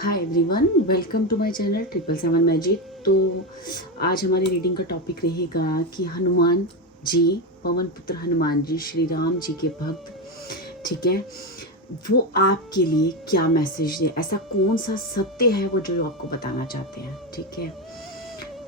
Hi everyone, welcome to my channel 777 magic. तो आज हमारी रीडिंग का टॉपिक रहेगा कि हनुमान जी, पवन पुत्र हनुमान जी, श्री राम जी के भक्त, ठीक है, वो आपके लिए क्या मैसेज दे, ऐसा कौन सा सत्य है वो जो आपको बताना चाहते हैं, ठीक है।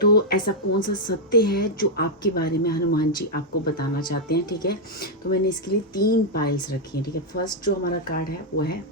तो ऐसा कौन सा सत्य है जो आपके बारे में हनुमान जी आपको बताना चाहते हैं, ठीक है। तो मैंने इसके लिए 3 पाइल्स रखी हैं, ठीक है। फर्स्ट जो हमारा कार्ड है वो है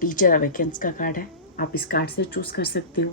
टीचर अवेकेंस का कार्ड है, आप इस कार्ड से चूज कर सकते हो।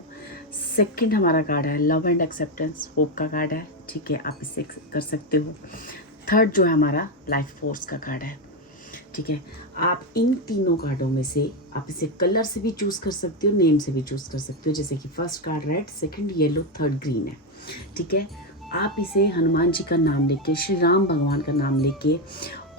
सेकंड हमारा कार्ड है लव एंड एक्सेप्टेंस, होप का कार्ड है, ठीक है, आप इससे कर सकते हो। थर्ड जो है हमारा लाइफ फोर्स का कार्ड है, ठीक है। आप इन तीनों कार्डों में से आप इसे कलर से भी चूज कर सकते हो, नेम से भी चूज कर सकते हो। जैसे कि first card red, second yellow, third green है, ठीक है। आप इसे हनुमान जी का नाम लेके, श्री राम भगवान का नाम लेके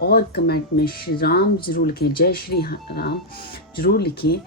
और कमेंट में श्री राम जरूर लिखें, जय श्री राम जरूर लिखें।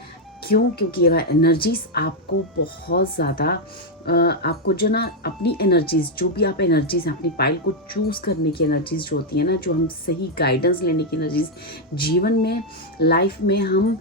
क्यों? क्योंकि ये एनर्जीज आपको बहुत ज़्यादा आपको जो ना अपनी एनर्जीज, जो भी आप एनर्जीज अपनी पाइल को चूज़ करने की एनर्जीज जो होती है ना, जो हम सही गाइडेंस लेने की एनर्जीज, जीवन में लाइफ में हम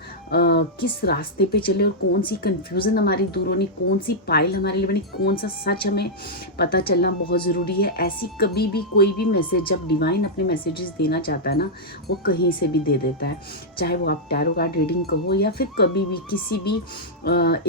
किस रास्ते पे चले और कौन सी कंफ्यूजन हमारी दूर होनी, कौन सी पाइल हमारे लिए बनी, कौन सा सच हमें पता चलना बहुत ज़रूरी है। ऐसी कभी भी कोई भी मैसेज जब डिवाइन अपने मैसेजेस देना चाहता है ना, वो कहीं से भी दे देता है। चाहे वो आप टैरो कार्ड रीडिंग कहो या फिर कभी भी किसी भी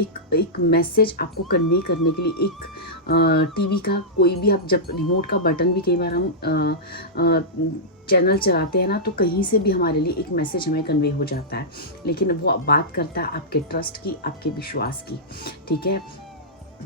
एक मैसेज आपको कन्वे करने के लिए, एक टीवी का कोई भी, आप जब रिमोट का बटन भी कई बार हम चैनल चलाते हैं ना, तो कहीं से भी हमारे लिए एक मैसेज हमें कन्वे हो जाता है, लेकिन वो बात करता है आपके ट्रस्ट की, आपके विश्वास की, ठीक है।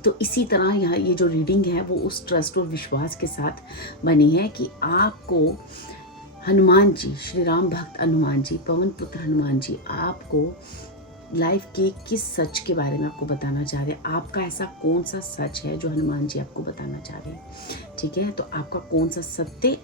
तो इसी तरह यहाँ ये जो रीडिंग है वो उस ट्रस्ट और विश्वास के साथ बनी है कि आपको हनुमान जी, श्री राम भक्त हनुमान जी, पवन पुत्र हनुमान जी आपको लाइफ के किस सच के बारे में आपको बताना चाह रहे हैं। आपका ऐसा कौन सा सच है जो हनुमान जी आपको बताना चाह रहे हैं, ठीक है। तो आपका कौन सा सत्य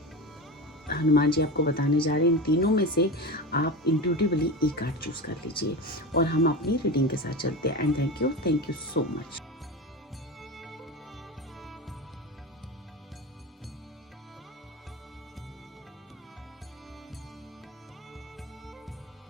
हनुमान जी आपको बताने जा रहे हैं, इन तीनों में से आप इंट्यूटिवली एक कार्ड चूज कर लीजिए और हम अपनी रीडिंग के साथ चलते हैं। And thank you so much.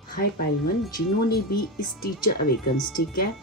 Hi पाइलवन, जिन्होंने भी इस टीचर अवेकन्स, ठीक है,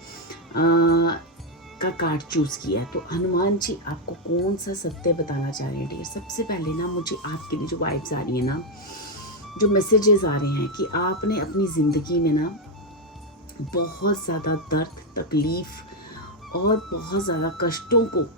का कार्ड चूज किया, तो हनुमान जी आपको कौन सा सत्य बताना चाह रहे हैं, ठीक है। सबसे पहले ना मुझे आपके लिए जो वाइब्स आ रही है ना, जो मैसेजेस आ रहे हैं कि आपने अपनी ज़िंदगी में ना बहुत ज़्यादा दर्द, तकलीफ़ और बहुत ज़्यादा कष्टों को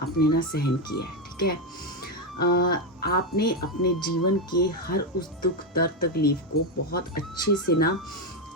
आपने ना सहन किया है, ठीक है। आपने अपने जीवन के हर उस दुख, दर्द, तकलीफ को बहुत अच्छे से ना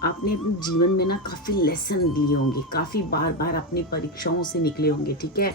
आपने अपने जीवन में ना काफ़ी लेसन लिए होंगे, काफ़ी बार बार अपनी परीक्षाओं से निकले होंगे, ठीक है।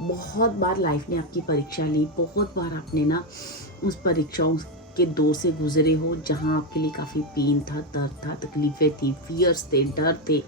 बहुत बार लाइफ ने आपकी परीक्षा ली, बहुत बार आपने ना उस परीक्षाओं के दौर से गुजरे हो, जहाँ आपके लिए काफ़ी पेन था, दर्द था, तकलीफ़ें थी, फियर्स थे, डर थे,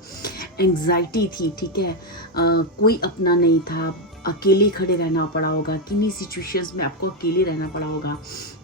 एंग्जाइटी थी, ठीक है। कोई अपना नहीं था, अकेले खड़े रहना पड़ा होगा, किन्हीं सिचुएशंस में आपको अकेले रहना पड़ा होगा,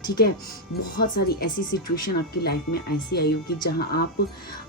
ठीक है। बहुत सारी ऐसी सिचुएशन आपकी लाइफ में ऐसी आई होगी जहाँ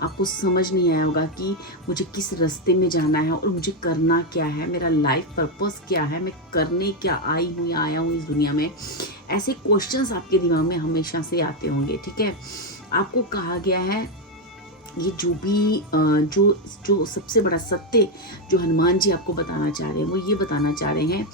आपको समझ नहीं आया होगा कि मुझे किस रास्ते में जाना है और मुझे करना क्या है, मेरा लाइफ पर्पस क्या है, मैं करने क्या आई हूँ या आया हूँ इस दुनिया में। ऐसे क्वेश्चंस आपके दिमाग में हमेशा से आते होंगे, ठीक है। आपको कहा गया है, ये जो भी जो सबसे बड़ा सत्य जो हनुमान जी आपको बताना चाह रहे हैं, वो ये बताना चाह रहे हैं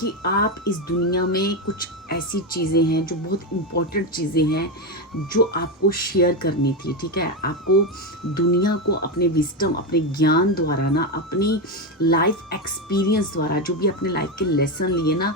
कि आप इस दुनिया में कुछ ऐसी चीज़ें हैं जो बहुत इम्पोर्टेंट चीज़ें हैं जो आपको शेयर करनी थी, ठीक है। आपको दुनिया को अपने विजडम, अपने ज्ञान द्वारा ना, अपनी लाइफ एक्सपीरियंस द्वारा, जो भी अपने लाइफ के लेसन लिए ना,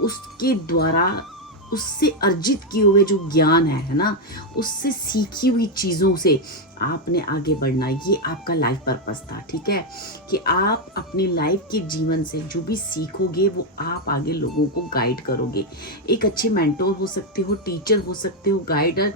उसके द्वारा, उससे अर्जित किए हुए जो ज्ञान है ना, उससे सीखी हुई चीज़ों से आपने आगे बढ़ना, ये आपका लाइफ पर्पस था, ठीक है। कि आप अपनी लाइफ के जीवन से जो भी सीखोगे वो आप आगे लोगों को गाइड करोगे। एक अच्छे मेंटोर हो सकते हो, टीचर हो सकते हो, गाइडर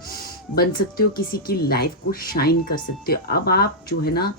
बन सकते हो, किसी की लाइफ को शाइन कर सकते हो। अब आप जो है ना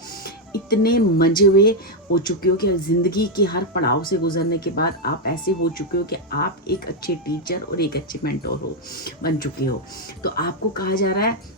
इतने मंजे हुए हो चुके हो कि ज़िंदगी के हर पड़ाव से गुजरने के बाद आप ऐसे हो चुके हो कि आप एक अच्छे टीचर और एक अच्छे मेंटोर हो बन चुके हो। तो आपको कहा जा रहा है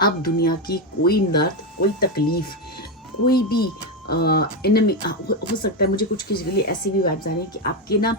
अब दुनिया की कोई दर्द, कोई तकलीफ, कोई भी एनिमी हो सकता है। मुझे कुछ किसी के लिए ऐसी भी वाइब्स आ रही है कि आपके ना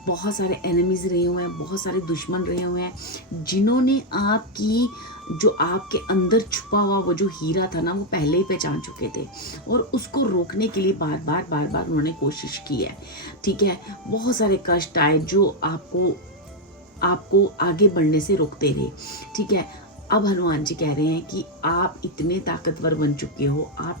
बहुत सारे एनिमीज़ रहे हुए हैं, बहुत सारे दुश्मन रहे हुए हैं जिन्होंने आपकी जो आपके अंदर छुपा हुआ वो जो हीरा था ना वो पहले ही पहचान चुके थे और उसको रोकने के लिए बार बार उन्होंने कोशिश की है। ठीक है, बहुत सारे कष्ट आए जो आपको आगे बढ़ने से रोकते रहे। ठीक है, अब हनुमान जी कह रहे हैं कि आप इतने ताकतवर बन चुके हो, आप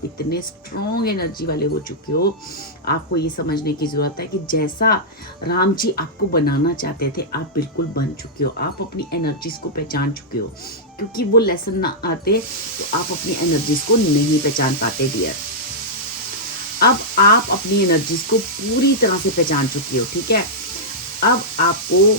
इतने स्ट्रॉन्ग एनर्जी वाले हो चुके हो, आपको ये समझने की ज़रूरत है कि जैसा राम जी आपको बनाना चाहते थे आप बिल्कुल बन चुके हो। आप अपनी एनर्जीज़ को पहचान चुके हो, क्योंकि वो लेसन ना आते तो आप अपनी एनर्जीज़ को नहीं पहचान पाते डियर। अब आप अपनी एनर्जीज़ को पूरी तरह से पहचान चुके हो। ठीक है, अब आपको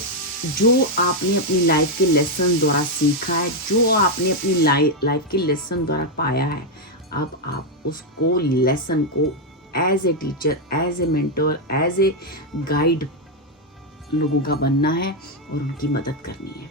जो आपने अपनी लाइफ के लेसन द्वारा सीखा है, जो आपने अपनी लाइफ के लेसन द्वारा पाया है, अब आप उसको लेसन को as a teacher, as a mentor, as a guide लोगों का बनना है और उनकी मदद करनी है।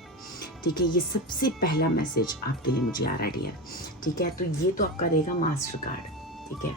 ठीक है, ये सबसे पहला मैसेज आपके लिए मुझे आ रहा है डियर। ठीक है, तो ये तो आपका रहेगा मास्टर कार्ड। ठीक है,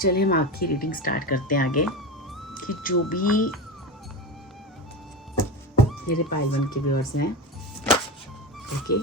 चलिए हम आपकी रीडिंग स्टार्ट करते हैं आगे कि जो भी मेरे पाइल वन के व्यूअर्स हैं। ओके,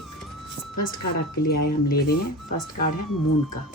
फर्स्ट कार्ड आपके लिए आया, हम ले रहे हैं। फर्स्ट कार्ड है मून का।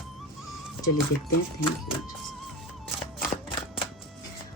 चलिए देखते हैं। थैंक यू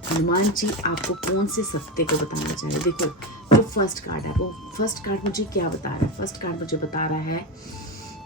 हनुमान जी आपको कौन से सत्य को बताना चाहिए। देखो जो फर्स्ट कार्ड है वो फर्स्ट कार्ड मुझे क्या बता रहा है। फर्स्ट कार्ड मुझे बता रहा है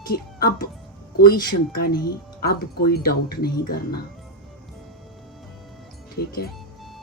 कि अब कोई शंका नहीं, अब कोई डाउट नहीं करना। ठीक है,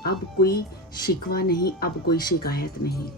अब कोई शिकवा नहीं, अब कोई शिकायत नहीं।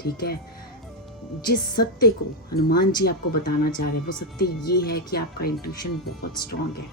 ठीक है, जिस सत्य को हनुमान जी आपको बताना चाह रहे हैं वो सत्य ये है कि आपका इंट्यूशन बहुत स्ट्रांग है।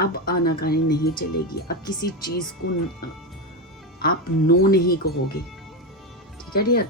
अब आनाकानी नहीं चलेगी, अब किसी चीज को आप नो नहीं कहोगे। ठीक है डियर,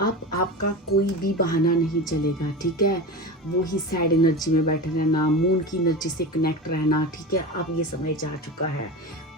अब आपका कोई भी बहाना नहीं चलेगा। ठीक है, वो ही सैड एनर्जी में बैठे रहना, मून की एनर्जी से कनेक्ट रहना। ठीक है, अब ये समय जा चुका है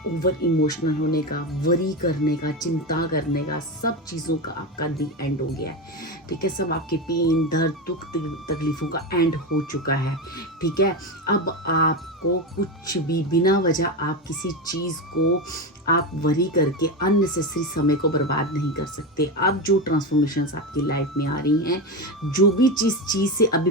ओवर इमोशनल होने का, वरी करने का, चिंता करने का, सब चीज़ों का आपका दी एंड हो गया है। ठीक है, सब आपके पेन, दर्द, दुख, तकलीफ़ों का एंड हो चुका है। ठीक है, अब आपको कुछ भी बिना वजह आप किसी चीज़ को आप वरी करके अननेसेसरी समय को बर्बाद नहीं कर सकते। अब जो ट्रांसफॉर्मेशंस आपकी लाइफ में आ रही हैं, जो भी चीज़ से अभी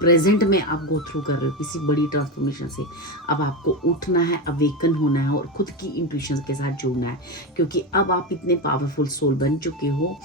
प्रेजेंट में आप गो थ्रू कर रहे हो किसी बड़ी ट्रांसफॉर्मेशन से, अब आपको उठना है, अवेकन होना है और खुद की इंट्यूशन के साथ जुड़ना है। क्योंकि अब आप इतने पावरफुल सोल बन चुके हो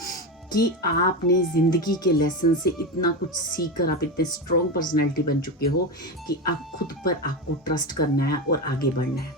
कि आपने ज़िंदगी के लेसन से इतना कुछ सीख कर आप इतने स्ट्रॉन्ग पर्सनैलिटी बन चुके हो कि आप खुद पर आपको ट्रस्ट करना है और आगे बढ़ना है।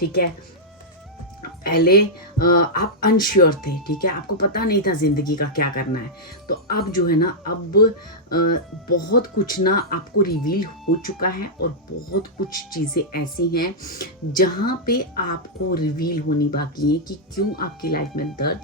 ठीक है, पहले आप अनश्योर थे। ठीक है, आपको पता नहीं था ज़िंदगी का क्या करना है। तो अब जो है ना, अब बहुत कुछ ना आपको रिवील हो चुका है और बहुत कुछ चीज़ें ऐसी हैं जहाँ पे आपको रिवील होनी बाकी है कि क्यों आपकी लाइफ में दर्द,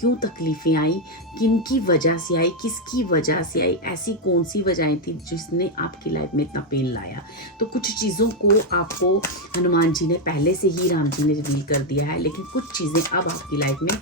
क्यों तकलीफ़ें आई, किन की वजह से आई, किसकी वजह से आई, ऐसी कौन सी वजहें थी जिसने आपकी लाइफ में इतना पेन लाया। तो कुछ चीज़ों को आपको हनुमान जी ने पहले से ही, राम जी ने रिवील कर दिया है, लेकिन कुछ चीज़ें अब आपकी लाइफ में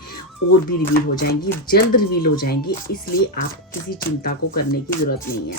और भी रिवील हो जाएंगी, जल्द रिवील हो जाएंगी। इसलिए आप किसी चिंता को करने की ज़रूरत नहीं है।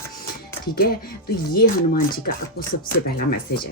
ठीक है, तो ये हनुमान जी का आपको सबसे पहला मैसेज है।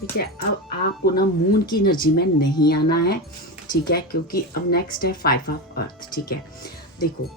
ठीक है, अब आपको ना मून की एनर्जी में नहीं आना है। ठीक है, क्योंकि अब नेक्स्ट है 5 ऑफ अर्थ। ठीक है, देखो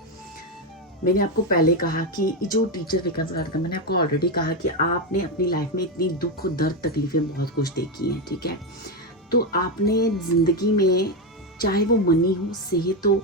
मैंने आपको पहले कहा कि जो टीचर विकास का, मैंने आपको ऑलरेडी कहा कि आपने अपनी लाइफ में इतनी दुख, दर्द, तकलीफ़ें बहुत कुछ देखी हैं। ठीक है, तो आपने ज़िंदगी में चाहे वो मनी हो, सेहत हो,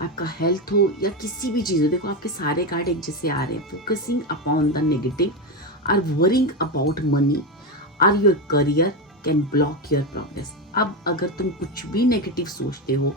आपका हेल्थ हो या किसी भी चीज़ हो, देखो आपके सारे कार्ड एक जैसे आ रहे हैं। फोकसिंग अपॉन द नेगेटिव और वरिंग अबाउट मनी और your career can block your progress. अब अगर तुम कुछ भी नेगेटिव सोचते हो,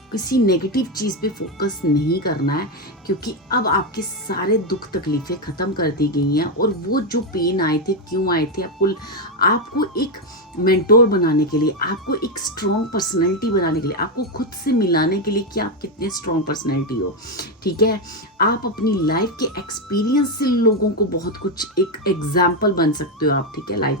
किसी नेगेटिव चीज़ पे फोकस नहीं करना है, क्योंकि अब आपके सारे दुख तकलीफ़ें ख़त्म कर दी गई हैं और वो जो पेन आए थे, क्यों आए थे, आपको एक मेंटोर बनाने के लिए, आपको एक स्ट्रॉन्ग पर्सनैलिटी बनाने के लिए, आपको खुद से मिलाने के लिए कि आप कितने स्ट्रॉन्ग पर्सनैलिटी हो। ठीक है, आप अपनी लाइफ के एक्सपीरियंस से लोगों को बहुत कुछ एक एग्जाम्पल बन सकते हो आप। ठीक है, लाइफ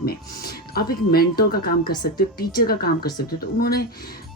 में आप एक मेंटोर का काम कर सकते हो, टीचर का काम कर सकते हो। तो उन्होंने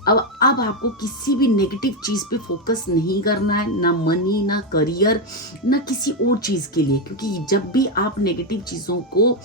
अब आपको किसी भी नेगेटिव चीज़ पे फोकस नहीं करना है, ना मनी, ना करियर, ना किसी और चीज़ के लिए, क्योंकि जब भी आप नेगेटिव चीज़ों को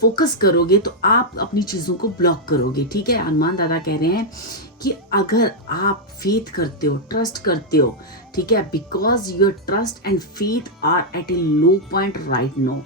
फोकस करोगे तो आप अपनी चीज़ों को ब्लॉक करोगे। ठीक है, हनुमान दादा कह रहे हैं कि अगर आप फेथ करते हो, ट्रस्ट करते हो, ठीक है, because your trust and faith are at a low point right now,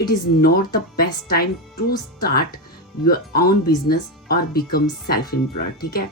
it is not the best time to start your own business और बिकम सेल्फ एम्प्लॉयड। ठीक है,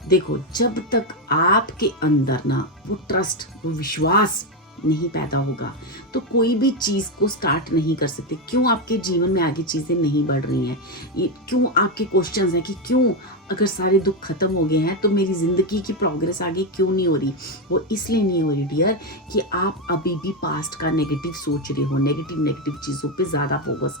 देखो, जब तक आपके अंदर ना वो ट्रस्ट, वो विश्वास नहीं पैदा होगा तो कोई भी चीज़ को स्टार्ट नहीं कर सकते। क्यों आपके जीवन में आगे चीज़ें नहीं बढ़ रही हैं, ये क्यों आपके क्वेश्चंस हैं कि क्यों अगर सारे दुख खत्म हो गए हैं तो मेरी ज़िंदगी की प्रोग्रेस आगे क्यों नहीं हो रही। वो इसलिए नहीं हो रही डियर कि आप अभी भी पास्ट का नेगेटिव सोच रहे हो, नेगेटिव चीज़ों पे ज़्यादा फोकस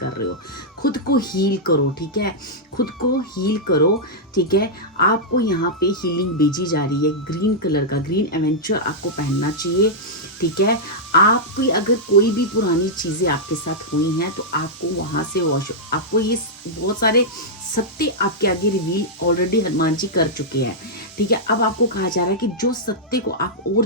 कर रहे हो। खुद को हील करो, ठीक है, खुद को हील करो। ठीक है, आपको यहाँ पे हीलिंग भेजी जा रही है। ग्रीन कलर का ग्रीन एवेंचर आपको पहनना चाहिए। ठीक है, आपकी अगर कोई भी पुरानी चीज़ें आपके साथ हुई हैं तो आपको वहाँ से वॉश, आपको ये बहुत सारे सत्य आपके आगे रिवील ऑलरेडी हनुमान जी कर चुके हैं। ठीक है, अब आपको कहा जा रहा है कि जो सत्य को आप और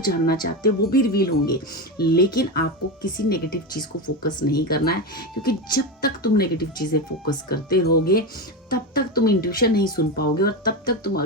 जानना चाहते हो वो भी रिवील होंगे, लेकिन आपको किसी नेगेटिव चीज़ को फोकस नहीं करना है, क्योंकि जब तक तुम नेगेटिव चीज़ें फोकस करते रहोगे तब तक तुम इंट्यूशन नहीं सुन पाओगे और तब तक तुम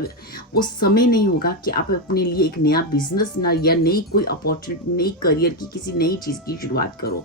वो समय नहीं होगा कि आप अपने लिए एक नया बिजनेस ना या नई कोई अपॉर्चुनिटी, नई करियर की, किसी नई चीज़ की शुरुआत करो।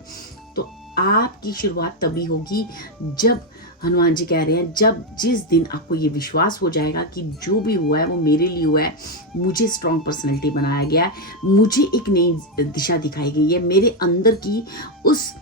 तो आपकी शुरुआत तभी होगी जब, हनुमान जी कह रहे हैं, जब जिस दिन आपको ये विश्वास हो जाएगा कि जो भी हुआ है वो मेरे लिए हुआ है, मुझे स्ट्रॉन्ग पर्सनैलिटी बनाया गया है, मुझे एक नई दिशा दिखाई गई है, मेरे अंदर की उस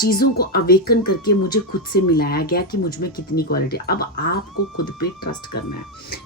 चीज़ों को अवेकन करके मुझे खुद से मिलाया गया कि मुझ में कितनी क्वालिटी। अब आपको खुद पे ट्रस्ट करना है।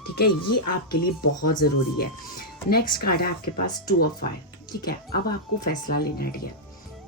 ठीक है, ये आपके लिए बहुत ज़रूरी है। नेक्स्ट कार्ड है आपके पास 2 ऑफ फायर। ठीक है, अब आपको फैसला लेना है डियर।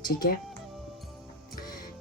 ठीक है,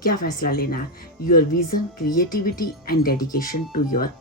क्या फैसला लेना है? Your vision, creativity and dedication to your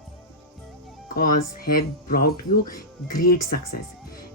cause have brought you great success.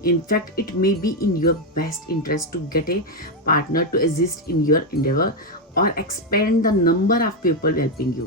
In fact, it may be in your best interest to get a partner to assist in your endeavor or expand the number of people helping you.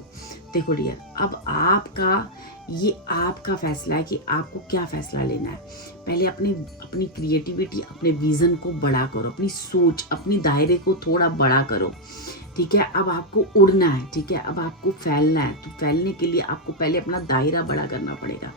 देखो dear, अब आपका फैसला है कि आपको क्या फैसला लेना है। पहले अपनी क्रिएटिविटी, अपने विजन को बड़ा करो, अपनी सोच, अपनी दायरे को थोड़ा बड़ा करो। ठीक है, अब आपको उड़ना है। ठीक है, अब आपको फैलना है, तो फैलने के लिए आपको पहले अपना दायरा बड़ा करना पड़ेगा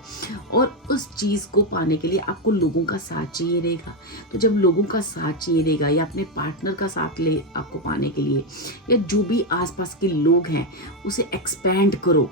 और उस चीज़ को पाने के लिए आपको लोगों का साथ चाहिए रहेगा। तो जब लोगों का साथ चाहिए रहेगा या अपने पार्टनर का साथ ले आपको पाने के लिए, या जो भी आसपास के लोग हैं उसे एक्सपैंड करो,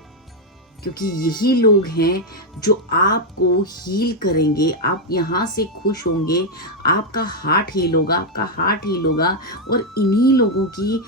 क्योंकि यही लोग हैं जो आपको हील करेंगे। आप यहाँ से खुश होंगे, आपका हार्ट हील होगा और इन्हीं लोगों की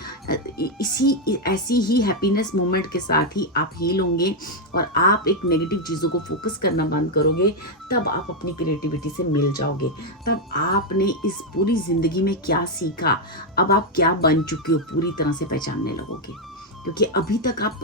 ऐसी ही हैप्पीनेस मोमेंट के साथ ही आप हील होंगे और आप एक नेगेटिव चीज़ों को फोकस करना बंद करोगे। तब आप अपनी क्रिएटिविटी से मिल जाओगे। तब आपने इस पूरी ज़िंदगी में क्या सीखा, अब आप क्या बन चुके हो, पूरी तरह से पहचानने लगोगे। क्योंकि अभी तक आप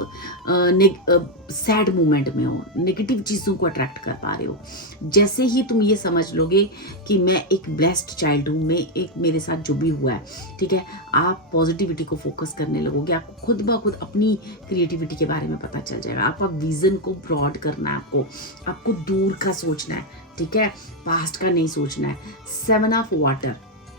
सैड मोमेंट में हो, नेगेटिव चीज़ों को अट्रैक्ट कर पा रहे हो। जैसे ही तुम ये समझ लोगे कि मैं एक ब्लेस्ड चाइल्ड हूँ, मैं एक, मेरे साथ जो भी हुआ है, ठीक है, आप पॉजिटिविटी को फोकस करने लगोगे। आपको खुद ब खुद अपनी क्रिएटिविटी के बारे में पता चल जाएगा। आपका विजन को ब्रॉड करना है, आपको दूर का सोचना है। ठीक है, पास्ट का नहीं सोचना है। 7 ऑफ वाटर,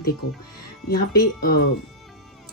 देखो यहाँ पे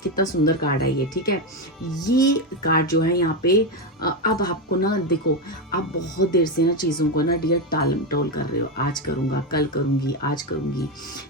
कितना सुंदर कार्ड है ये। ठीक है, ये कार्ड जो है यहाँ पे अब आपको ना, देखो आप बहुत देर से ना चीज़ों को ना डियर टाल मटोल कर रहे हो, आज करूँगा, कल करूँगी, आज करूँगी।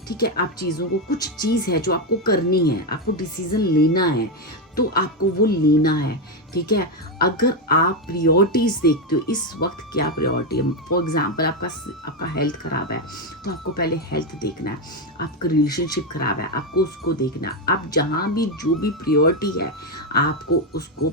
ठीक है, आप चीज़ों को, कुछ चीज़ है जो आपको करनी है, आपको डिसीजन लेना है, तो आपको वो लेना है। ठीक है, अगर आप प्रायोरिटीज देखते हो, इस वक्त क्या प्रायोरिटी है, फॉर एग्जांपल आपका हेल्थ खराब है तो आपको पहले हेल्थ देखना है। आपका रिलेशनशिप खराब है, आपको उसको देखना है। आप जहाँ भी जो भी प्रायोरिटी है, आपको उसको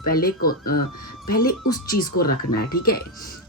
पहले उस चीज़ को रखना है। ठीक है,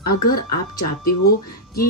अगर आप चाहते हो कि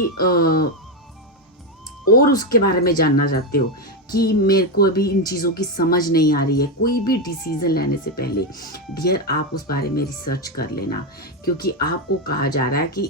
और उसके बारे में जानना चाहते हो कि मेरे को अभी इन चीज़ों की समझ नहीं आ रही है, कोई भी डिसीजन लेने से पहले डियर आप उस बारे में रिसर्च कर लेना। क्योंकि आपको कहा जा रहा है कि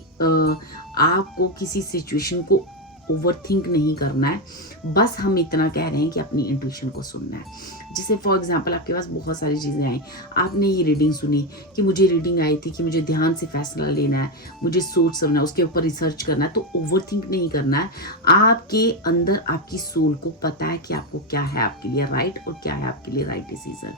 आपको किसी सिचुएशन को ओवरथिंक नहीं करना है, बस हम इतना कह रहे हैं कि अपनी इंट्यूशन को सुनना है। जैसे फॉर एग्जांपल आपके पास बहुत सारी चीज़ें आई, आपने ये रीडिंग सुनी कि मुझे रीडिंग आई थी कि मुझे ध्यान से फैसला लेना है, मुझे सोच समझना है, उसके ऊपर रिसर्च करना है, तो ओवरथिंक नहीं करना है। आपके अंदर आपकी सोल को पता है कि आपको क्या है आपके लिए राइट और क्या है आपके लिए राइट डिसीजन।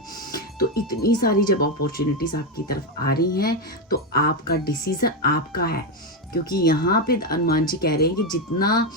तो इतनी सारी जब अपॉर्चुनिटीज़ आपकी तरफ आ रही हैं तो आपका डिसीजन आपका है, क्योंकि यहाँ पे हनुमान जी कह रहे हैं कि जितना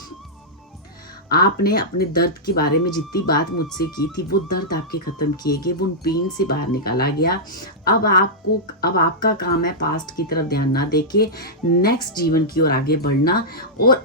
आपने अपने दर्द के बारे में जितनी बात मुझसे की थी, वो दर्द आपके ख़त्म किए गए, वो पेन से बाहर निकाला गया। अब आपका काम है पास्ट की तरफ ध्यान ना देके नेक्स्ट जीवन की ओर आगे बढ़ना और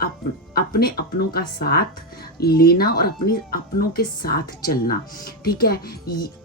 अपने अपनों का साथ लेना और अपने अपनों के साथ चलना। ठीक है,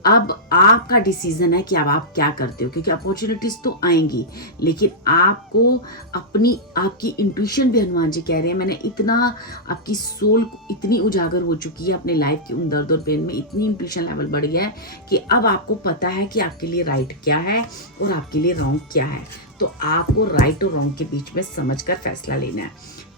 अब आपका डिसीजन है कि अब आप क्या करते हो, क्योंकि अपॉर्चुनिटीज तो आएंगी, लेकिन आपको आपकी इंट्यूशन भी हनुमान जी कह रहे हैं, मैंने इतना आपकी सोल इतनी उजागर हो चुकी है अपने लाइफ के उन दर्द और पेन में, इतनी इंट्यूशन लेवल बढ़ गया है कि अब आपको पता है कि आपके लिए राइट क्या है और आपके लिए रॉन्ग क्या है। तो आपको राइट और रॉन्ग के बीच में समझकर फैसला लेना है।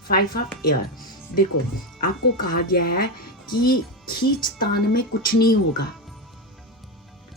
5 ऑफ एयर, देखो आपको कहा गया है कि खींचतान में कुछ नहीं होगा।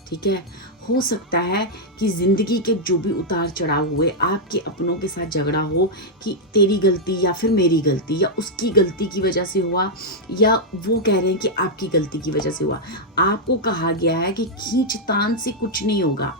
ठीक है, हो सकता है कि जिंदगी के जो भी उतार चढ़ाव हुए, आपके अपनों के साथ झगड़ा हो कि तेरी गलती या फिर मेरी गलती या उसकी गलती की वजह से हुआ, या वो कह रहे हैं कि आपकी गलती की वजह से हुआ। आपको कहा गया है कि खींचतान से कुछ नहीं होगा।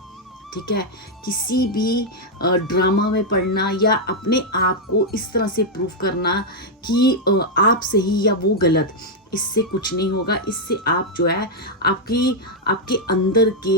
ठीक है, किसी भी ड्रामा में पढ़ना या अपने आप को इस तरह से प्रूव करना कि आप सही या वो गलत, इससे कुछ नहीं होगा। इससे आप जो है आपके अंदर के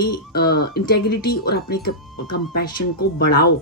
इंटेग्रिटी और अपने कंपैशन को बढ़ाओ।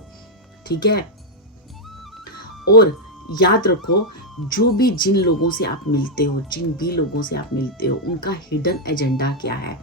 ठीक है, और याद रखो जो भी जिन लोगों से आप मिलते हो, जिन भी लोगों से आप मिलते हो, उनका हिडन एजेंडा क्या है,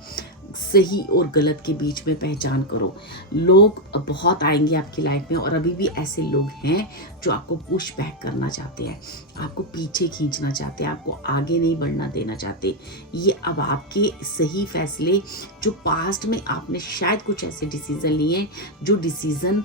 सही और गलत के बीच में पहचान करो। लोग बहुत आएंगे आपकी लाइफ में और अभी भी ऐसे लोग हैं जो आपको पुश बैक करना चाहते हैं, आपको पीछे खींचना चाहते हैं, आपको आगे नहीं बढ़ना देना चाहते। ये अब आपके सही फैसले, जो पास्ट में आपने शायद कुछ ऐसे डिसीजन लिए जो डिसीजन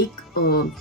एक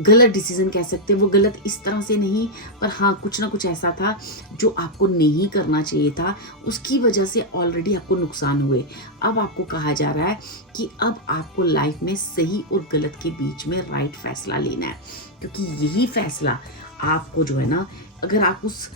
गलत डिसीजन कह सकते हैं, वो गलत इस तरह से नहीं, पर हाँ कुछ ना कुछ ऐसा था जो आपको नहीं करना चाहिए था, उसकी वजह से ऑलरेडी आपको नुकसान हुए। अब आपको कहा जा रहा है कि अब आपको लाइफ में सही और गलत के बीच में राइट फैसला लेना है, क्योंकि यही फैसला आपको जो है ना, अगर आप उस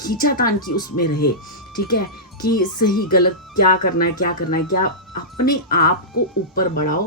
खींचातान की उसमें रहे, ठीक है, कि सही गलत क्या करना है क्या अपने आप को ऊपर बढ़ाओ,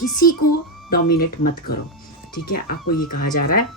किसी को डोमिनेट मत करो। ठीक है, आपको ये कहा जा रहा है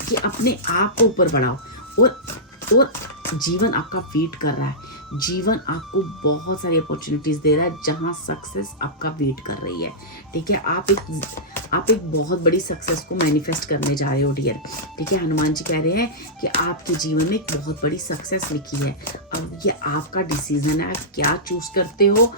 कि अपने आप को ऊपर बढ़ाओ और जीवन आपका वेट कर रहा है। जीवन आपको बहुत सारी अपॉर्चुनिटीज दे रहा है जहां सक्सेस आपका वेट कर रही है। ठीक है, आप एक बहुत बड़ी सक्सेस को मैनिफेस्ट करने जा रहे हो डियर। ठीक है, हनुमान जी कह रहे हैं कि आपके जीवन में एक बहुत बड़ी सक्सेस लिखी है। अब ये आपका डिसीजन है, आप क्या चूज करते हो,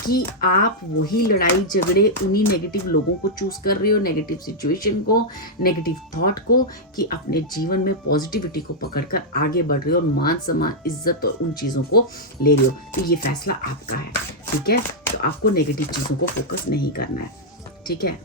कि आप वही लड़ाई झगड़े उन्हीं नेगेटिव लोगों को चूज कर रहे हो, नेगेटिव सिचुएशन को, नेगेटिव थॉट को, कि अपने जीवन में पॉजिटिविटी को पकड़कर आगे बढ़ रहे हो और मान सम्मान इज्जत और उन चीज़ों को ले रहे हो। तो ये फैसला आपका है। ठीक है, तो आपको नेगेटिव चीज़ों को फोकस नहीं करना है। ठीक है,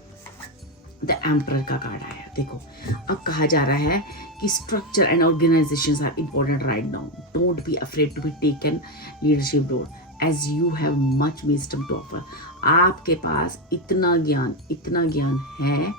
द एम्परर का कार्ड आया, देखो अब कहा जा रहा है कि structure and organisations are important right now, don't be afraid to be taken leadership role as you have much wisdom to offer। आपके पास इतना ज्ञान है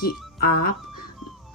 कि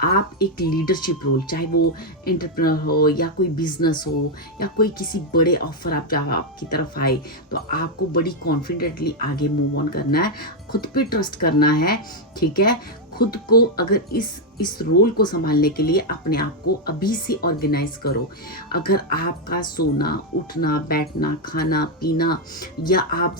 आप एक लीडरशिप रोल, चाहे वो एंटरप्रेन्योर हो या कोई बिजनेस हो या कोई किसी बड़े ऑफर आपकी तरफ आए, तो आपको बड़ी कॉन्फिडेंटली आगे मूव ऑन करना है, खुद पे ट्रस्ट करना है। ठीक है, खुद को अगर इस रोल को संभालने के लिए अपने आप को अभी से ऑर्गेनाइज करो। अगर आपका सोना उठना बैठना खाना पीना, या आप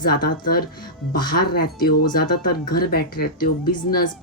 ज़्यादातर बाहर रहते हो, ज़्यादातर घर बैठे रहते हो, business,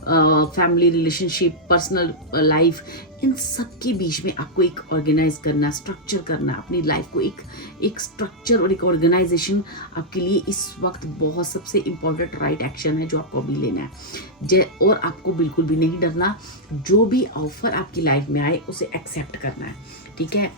family relationship, personal life, इन सब के बीच में आपको एक ऑर्गेनाइज करना, स्ट्रक्चर करना, अपनी लाइफ को एक स्ट्रक्चर और एक ऑर्गेनाइजेशन आपके लिए इस वक्त बहुत सबसे इम्पॉर्टेंट राइट एक्शन है जो आपको अभी लेना है। और आपको बिल्कुल भी नहीं डरना, जो भी ऑफर आपकी लाइफ में आए उसे एक्सेप्ट करना है। ठीक है,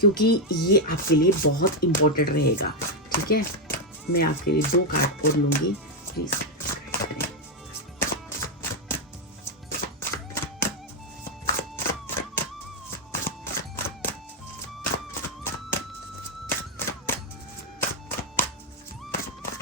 क्योंकि ये आपके लिए बहुत इम्पोर्टेंट रहेगा। ठीक है, मैं आपके लिए 2 कार्ड और लूँगी, प्लीज़ करें।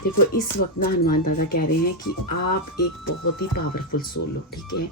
देखो इस वक्त ना हनुमान दादा कह रहे हैं कि आप एक बहुत ही पावरफुल सोल हो, ठीक है।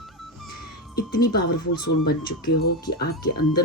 इतनी पावरफुल सोल बन चुके हो कि आपके अंदर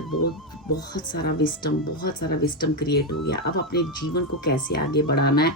बहुत सारा विस्टम क्रिएट हो गया। अब अपने जीवन को कैसे आगे बढ़ाना है,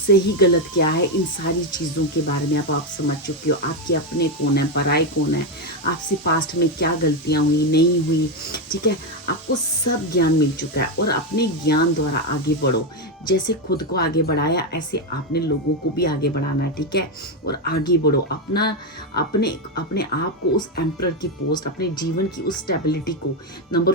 सही गलत क्या है, इन सारी चीज़ों के बारे में आप समझ चुके हो। आपके अपने कौन है, पराये कौन है, आपसे पास्ट में क्या गलतियां हुई नहीं हुई, ठीक है। आपको सब ज्ञान मिल चुका है और अपने ज्ञान द्वारा आगे बढ़ो। जैसे खुद को आगे बढ़ाया ऐसे आपने लोगों को भी आगे बढ़ाना है, ठीक है। और आगे बढ़ो, अपने आप को उस एम्परर की पोस्ट, अपने जीवन की उस स्टेबिलिटी को। नंबर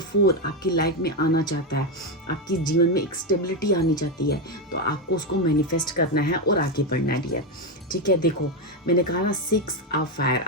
4 आपकी लाइफ में आना चाहता है, आपके जीवन में एक स्टेबिलिटी आनी चाहती है, तो आपको उसको मैनिफेस्ट करना है और आगे बढ़ना है डियर, ठीक है। देखो मैंने कहा ना 6 ऑफ फायर,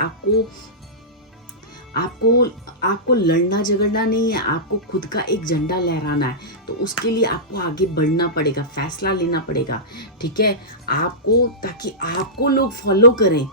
आपको लड़ना झगड़ना नहीं है, आपको खुद का एक झंडा लहराना है। तो उसके लिए आपको आगे बढ़ना पड़ेगा, फैसला लेना पड़ेगा, ठीक है। आपको, ताकि आपको लोग फॉलो करें,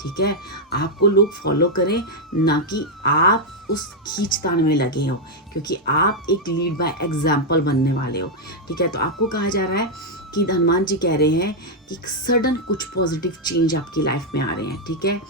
ठीक है। आपको लोग फॉलो करें, ना कि आप उस खींचतान में लगे हो, क्योंकि आप एक लीड बाय एग्जाम्पल बनने वाले हो, ठीक है। तो आपको कहा जा रहा है कि हनुमान जी कह रहे हैं कि सडन कुछ पॉजिटिव चेंज आपकी लाइफ में आ रहे हैं, ठीक है।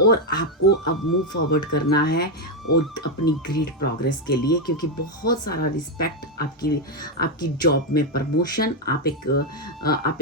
और आपको अब मूव फॉरवर्ड करना है और अपनी ग्रेट प्रोग्रेस के लिए, क्योंकि बहुत सारा रिस्पेक्ट, आपकी जॉब में प्रमोशन, आप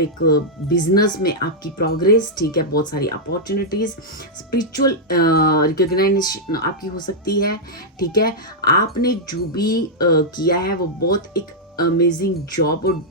एक बिजनेस में आपकी प्रोग्रेस, ठीक है। बहुत सारी अपॉर्चुनिटीज, स्पिरिचुअल रिकॉग्नाइजेशन आपकी हो सकती है, ठीक है। आपने जो भी किया है वो बहुत एक अमेजिंग जॉब, और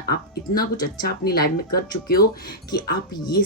आप इतना कुछ अच्छा अपनी लाइफ में कर चुके हो कि आप ये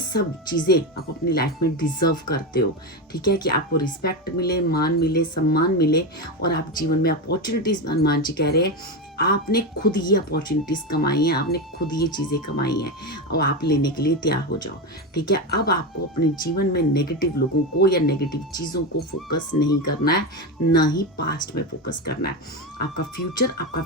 सब चीज़ें आप अपनी लाइफ में डिजर्व करते हो, ठीक है। कि आपको रिस्पेक्ट मिले, मान मिले, सम्मान मिले, और आप जीवन में अपॉर्चुनिटीज, हनुमान जी कह रहे हैं आपने खुद ये अपॉर्चुनिटीज कमाई हैं, आपने खुद ये चीज़ें कमाई हैं, और आप लेने के लिए तैयार हो जाओ, ठीक है। अब आपको अपने जीवन में नेगेटिव लोगों को या नेगेटिव चीज़ों को फोकस नहीं करना है, ना ही पास्ट में फोकस करना है। आपका फ्यूचर आपका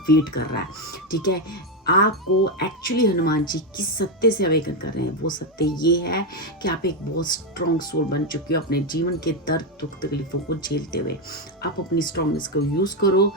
वेट कर रहा है, ठीक है। आपको एक्चुअली हनुमान जी किस सत्य से अवेकन कर रहे हैं, वो सत्य ये है कि आप एक बहुत स्ट्रॉन्ग सोल बन चुके हो, अपने जीवन के दर्द दुख तकलीफों को झेलते हुए। आप अपनी स्ट्रॉन्गनेस को यूज़ करो।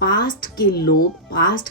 पास्ट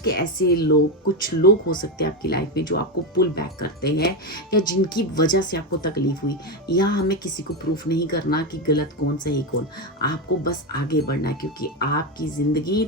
के ऐसे लोग, कुछ लोग हो सकते हैं आपकी लाइफ में जो आपको पुल बैक करते हैं, या जिनकी वजह से आपको तकलीफ हुई। यहाँ हमें किसी को प्रूफ नहीं करना कि गलत कौन सही कौन, आपको बस आगे बढ़ना है, क्योंकि आपकी ज़िंदगी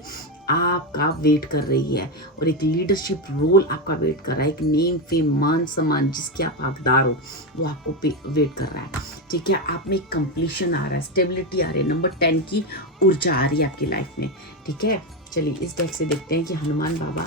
आपका वेट कर रही है, और एक लीडरशिप रोल आपका वेट कर रहा है, एक नेम फेम मान सम्मान जिसके आप हकदार हो वो आपको वेट कर रहा है, ठीक है। आप में कंप्लीशन आ रहा है, स्टेबिलिटी आ रही है, नंबर 10 की ऊर्जा आ रही है आपकी लाइफ में, ठीक है। चलिए इस डेक से देखते हैं कि हनुमान बाबा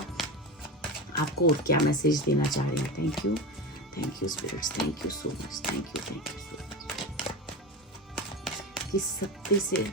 आपको और क्या मैसेज देना चाह रहे हैं। Thank you spirits, thank you so much, thank you so much. किस सत्य से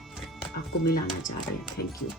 आपको मिलाना चाह रहे हैं, थैंक यू।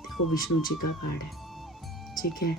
देखो विष्णु जी का कार्ड है, ठीक है।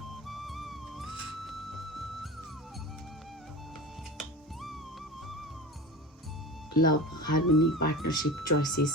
Love, harmony, partnership, choices.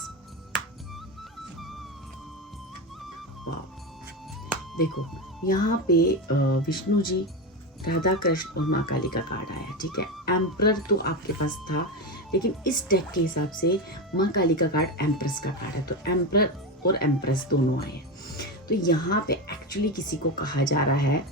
देखो यहाँ पे विष्णु जी, राधा कृष्ण और माँ काली का कार्ड आया, ठीक है। एम्परर तो आपके पास था, लेकिन इस डेक के हिसाब से माँ काली का कार्ड एम्प्रेस का कार्ड है, तो एम्परर और एम्प्रेस दोनों आए हैं। तो यहाँ पे एक्चुअली किसी को कहा जा रहा है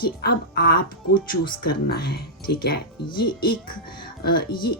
कि अब आपको चूज करना है, ठीक है। ये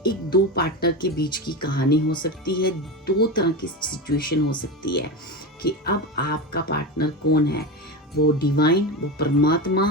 एक दो पार्टनर के बीच की कहानी हो सकती है, दो तरह की सिचुएशन हो सकती है कि अब आपका पार्टनर कौन है, वो डिवाइन, वो परमात्मा,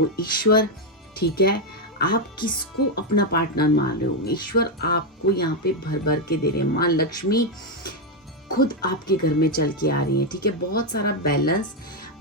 वो ईश्वर, ठीक है। आप किसको अपना पार्टनर मान रहे हो। ईश्वर आपको यहाँ पे भर भर के दे रहे हैं, माँ लक्ष्मी खुद आपके घर में चल के आ रही है, ठीक है। बहुत सारा बैलेंस,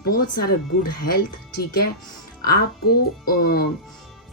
बहुत सारा गुड हेल्थ, ठीक है। आपको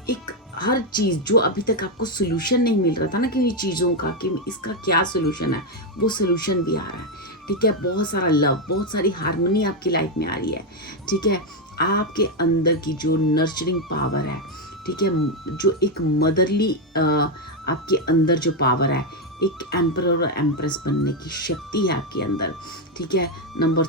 एक हर चीज़ जो अभी तक आपको सोल्यूशन नहीं मिल रहा था ना किन्हीं चीज़ों का, कि इसका क्या सोल्यूशन है, वो सोल्यूशन भी आ रहा है, ठीक है। बहुत सारा लव, बहुत सारी हार्मनी आपकी लाइफ में आ रही है, ठीक है। आपके अंदर की जो नर्चरिंग पावर है, ठीक है, जो एक मदरली आपके अंदर जो पावर है, एक एम्परर और एम्प्रेस बनने की शक्ति है आपके अंदर, ठीक है। नंबर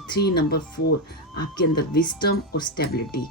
3, नंबर 4 आपके अंदर विस्डम और स्टेबिलिटी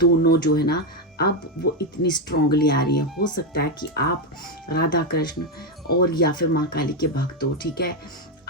दोनों जो है ना, अब वो इतनी स्ट्रांगली आ रही है। हो सकता है कि आप राधा कृष्ण और या फिर माँ काली के भक्त हो, ठीक है।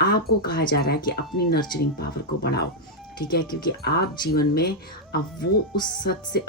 आपको कहा जा रहा है कि अपनी नर्चरिंग पावर को बढ़ाओ, ठीक है, क्योंकि आप जीवन में अब वो उस सच से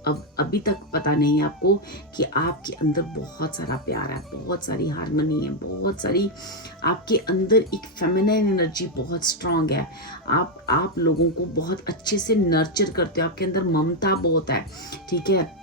अब अभी तक पता नहीं है आपको कि आपके अंदर बहुत सारा प्यार है, बहुत सारी हार्मनी है, बहुत सारी आपके अंदर एक फेमिनिन एनर्जी बहुत स्ट्रांग है। आप लोगों को बहुत अच्छे से नर्चर करते हो, आपके अंदर ममता बहुत है, ठीक है।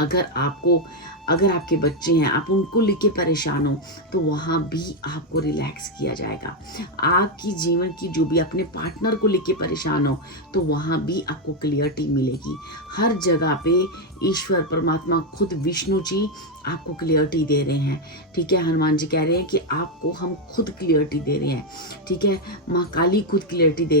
अगर आपके बच्चे हैं, आप उनको लेके परेशान हो, तो वहाँ भी आपको रिलैक्स किया जाएगा। आपकी जीवन की जो भी अपने पार्टनर को लेके परेशान हो, तो वहाँ भी आपको क्लियरिटी मिलेगी। हर जगह पे ईश्वर परमात्मा खुद विष्णु जी आपको क्लियरिटी दे रहे हैं, ठीक है। हनुमान जी कह रहे हैं कि आपको हम खुद क्लियरिटी दे रहे हैं, ठीक है। माँ काली खुद क्लियरिटी दे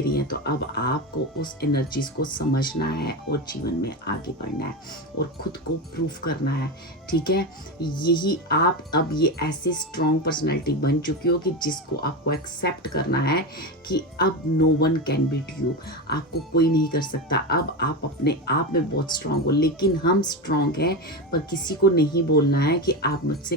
रही है। तो अब आपको उस एनर्जीज को समझना है और जीवन में आगे बढ़ना है और खुद को प्रूफ करना है, ठीक है। यही आप अब ये ऐसे स्ट्रॉन्ग पर्सनैलिटी बन चुकी हो कि जिसको आपको एक्सेप्ट करना है कि अब no one can beat you, आपको कोई नहीं कर सकता। अब आप अपने आप में बहुत स्ट्रांग हो, लेकिन हम स्ट्रांग हैं, पर किसी को नहीं बोलना है कि आप मुझसे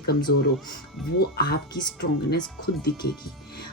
कमज़ोर हो। वो आपकी स्ट्रांगनेस खुद दिखेगी,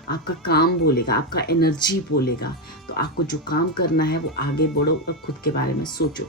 आपका काम बोलेगा, आपका एनर्जी बोलेगा। तो आपको जो काम करना है वो आगे बढ़ो और खुद के बारे में सोचो,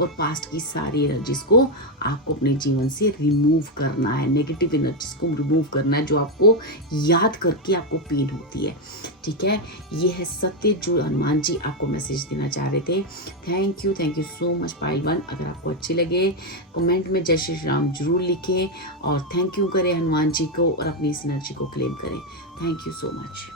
और पास्ट की सारी एनर्जीज को आपको अपने जीवन से रिमूव करना है, नेगेटिव एनर्जीज को रिमूव करना है जो आपको याद करके आपको पेन होती है, ठीक है। ये है सत्य जो हनुमान जी आपको मैसेज देना चाह रहे थे। Thank you so much pile one. अगर आपको अच्छे लगे कमेंट में जय श्री राम जरूर लिखें और थैंक यू करें हनुमान जी को और अपनी इस एनर्जी को क्लेम करें। Thank you so much.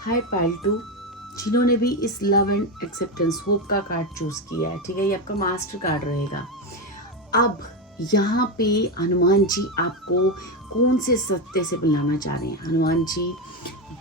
Hi pile two, जिन्होंने भी इस लव एंड एक्सेप्टेंस होप का कार्ड चूज किया है, ठीक है, ये आपका मास्टर कार्ड रहेगा। अब यहाँ पे हनुमान जी आपको कौन से सत्य से मिलाना चाह रहे हैं? हनुमान जी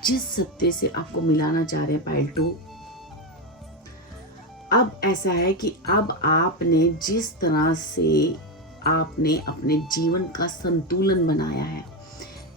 जिस सत्य से आपको मिलाना चाह रहे हैं पाइल टू, अब ऐसा है कि अब आपने जिस तरह से आपने अपने जीवन का संतुलन बनाया है,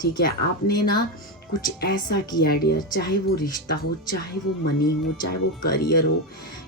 ठीक है, आपने ना कुछ ऐसा किया डियर, चाहे वो रिश्ता हो, चाहे वो मनी हो, चाहे वो करियर हो,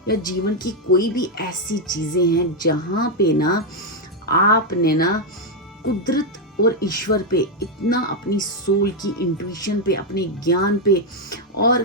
या जीवन की कोई भी ऐसी चीज़ें हैं जहाँ पे ना आपने ना कुदरत और ईश्वर पे इतना अपनी सोल की इंट्यूशन पे, अपने ज्ञान पे, और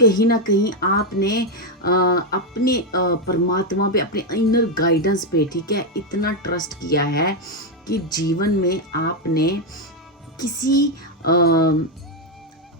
कहीं ना कहीं आपने अपने परमात्मा पे, अपने इनर गाइडेंस पे, ठीक है, इतना ट्रस्ट किया है कि जीवन में आपने किसी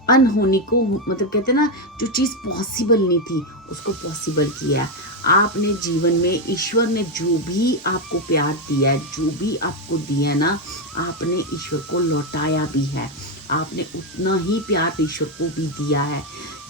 अनहोनी को, मतलब कहते हैं ना, जो चीज़ पॉसिबल नहीं थी उसको पॉसिबल किया। आपने जीवन में ईश्वर ने जो भी आपको प्यार दिया है, जो भी आपको दिया है ना, आपने ईश्वर को लौटाया भी है। आपने उतना ही प्यार ईश्वर को भी दिया है,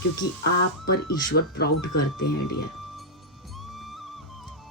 क्योंकि आप पर ईश्वर प्राउड करते हैं डियर,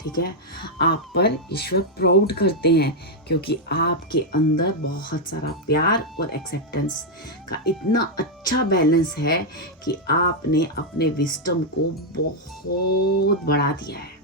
ठीक है। आप पर ईश्वर प्राउड करते हैं क्योंकि आपके अंदर बहुत सारा प्यार और एक्सेप्टेंस का इतना अच्छा बैलेंस है कि आपने अपने विस्डम को बहुत बढ़ा दिया है,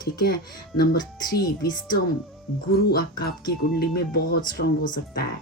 ठीक है। नंबर 3, विस्डम, गुरु आपका आपकी कुंडली में बहुत स्ट्रांग हो सकता है,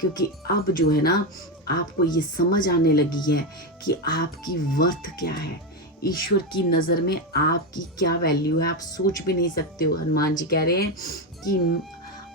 क्योंकि अब जो है ना आपको ये समझ आने लगी है कि आपकी वर्थ क्या है, ईश्वर की नज़र में आपकी क्या वैल्यू है, आप सोच भी नहीं सकते हो। हनुमान जी कह रहे हैं कि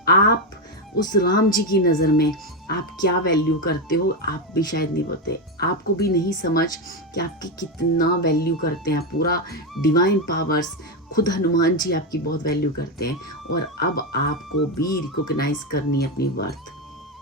आप उस राम जी की नज़र में आप क्या वैल्यू करते हो, आप भी शायद नहीं होते, आपको भी नहीं समझ कि आपकी कितना वैल्यू करते हैं। पूरा डिवाइन पावर्स, खुद हनुमान जी आपकी बहुत वैल्यू करते हैं, और अब आपको भी रिकॉग्नाइज करनी है अपनी वर्थ,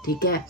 ठीक है।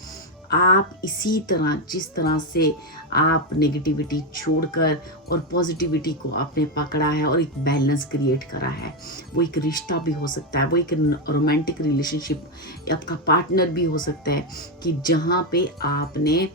आप इसी तरह, जिस तरह से आप नेगेटिविटी छोड़कर और पॉजिटिविटी को आपने पकड़ा है और एक बैलेंस क्रिएट करा है, वो एक रिश्ता भी हो सकता है, वो एक रोमांटिक रिलेशनशिप, आपका पार्टनर भी हो सकता है, कि जहाँ पे आपने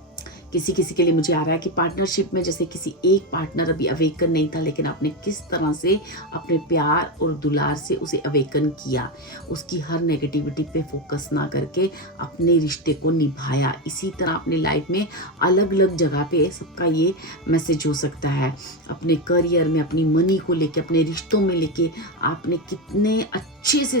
किसी के लिए मुझे आ रहा है कि पार्टनरशिप में जैसे किसी एक पार्टनर अभी अवेकन नहीं था, लेकिन आपने किस तरह से अपने प्यार और दुलार से उसे अवेकन किया, उसकी हर नेगेटिविटी पे फोकस ना करके अपने रिश्ते को निभाया। इसी तरह अपनी लाइफ में अलग अलग जगह पे सबका ये मैसेज हो सकता है। अपने करियर में, अपनी मनी को लेके, अपने रिश्तों में लेके आपने कितने अच्छे से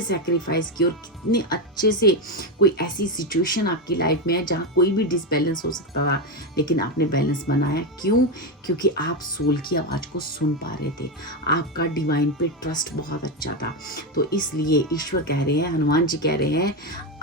सेक्रीफाइस किए और कितने अच्छे से कोई ऐसी सिचुएशन आपकी लाइफ में है जहाँ कोई भी डिसबैलेंस हो सकता था, लेकिन आपने बैलेंस बनाया। क्यों? क्योंकि आप सोल की आवाज़ को सुन पा रहे थे, आपका डिवाइन पे ट्रस्ट बहुत अच्छा था। तो इसलिए ईश्वर कह रहे हैं, हनुमान जी कह रहे हैं,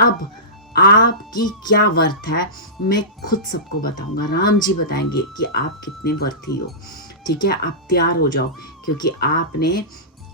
अब आपकी क्या वर्थ है मैं खुद सबको बताऊंगा। राम जी बताएंगे कि आप कितने वर्थी हो। ठीक है, आप तैयार हो जाओ, क्योंकि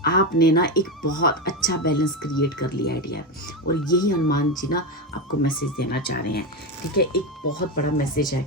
आपने ना एक बहुत अच्छा बैलेंस क्रिएट कर लिया है डियर। और यही हनुमान जी ना आपको मैसेज देना चाह रहे हैं। ठीक है, एक बहुत बड़ा मैसेज है।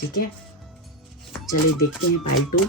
ठीक है, चलिए देखते हैं पाइल 2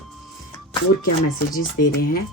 और क्या मैसेजेस दे रहे हैं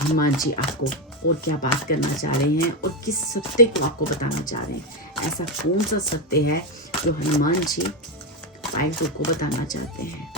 हनुमान जी आपको, और क्या बात करना चाह रहे हैं, और किस सत्य को आपको बताना चाह रहे हैं। ऐसा कौन सा सत्य है जो हनुमान जी पाइल 2 को बताना चाहते हैं।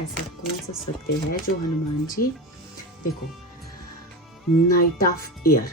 ऐसा कौन सा सत्य है जो हनुमान जी, देखो नाइट ऑफ एयर,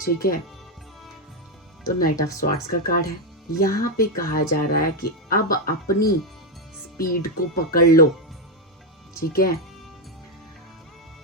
ठीक है, तो नाइट ऑफ स्वॉर्ड्स का कार्ड है। यहाँ पे कहा जा रहा है कि अब अपनी स्पीड को पकड़ लो। ठीक है,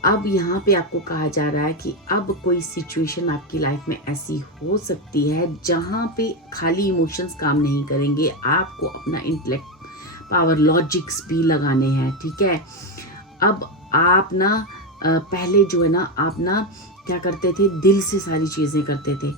अब यहाँ पे आपको कहा जा रहा है कि अब कोई सिचुएशन आपकी लाइफ में ऐसी हो सकती है जहाँ पे खाली इमोशंस काम नहीं करेंगे, आपको अपना इंटेलेक्ट पावर, लॉजिक्स भी लगाने हैं। ठीक है, अब आप ना पहले जो है ना, आप ना क्या करते थे, दिल से सारी चीज़ें करते थे।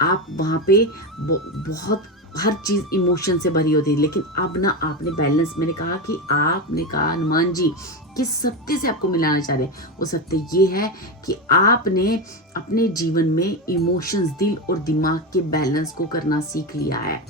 आप वहाँ पे बहुत हर चीज़ इमोशन से भरी होती है, लेकिन अब ना आपने बैलेंस, मैंने कहा कि आपने कहा हनुमान जी किस सत्य से आपको मिलाना चाह रहे हैं, वो सत्य ये है कि आपने अपने जीवन में इमोशंस, दिल और दिमाग के बैलेंस को करना सीख लिया है।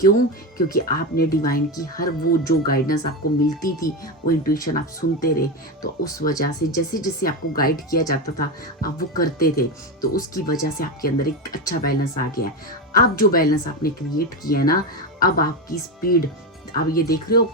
क्यों? क्योंकि आपने डिवाइन की हर वो जो गाइडेंस आपको मिलती थी, वो इंट्यूशन आप सुनते रहे, तो उस वजह से जैसे जैसे आपको गाइड किया जाता था आप वो करते थे, तो उसकी वजह से आपके अंदर एक अच्छा बैलेंस आ गया है। अब जो बैलेंस आपने क्रिएट किया है ना, अब आपकी स्पीड, अब ये देख रहे हो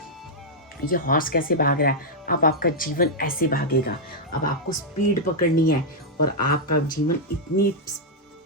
ये हॉर्स कैसे भाग रहा है, अब आपका जीवन ऐसे भागेगा। अब आपको स्पीड पकड़नी है और आपका जीवन इतनी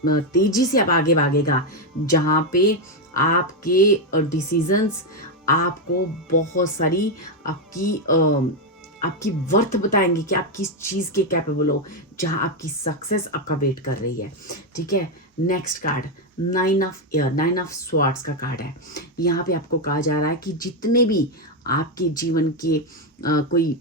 तेजी से अब आगे भागेगा जहाँ पे आपके डिसीजंस आपको बहुत सारी आपकी वर्थ बताएंगे कि आप किस चीज़ के कैपेबल हो, जहाँ आपकी सक्सेस आपका वेट कर रही है। ठीक है, next card 9 of air, 9 of swords का कार्ड है। यहाँ पे आपको कहा जा रहा है कि जितने भी आपके जीवन के कोई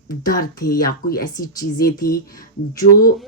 डर थे या कोई ऐसी चीज़ें थी जो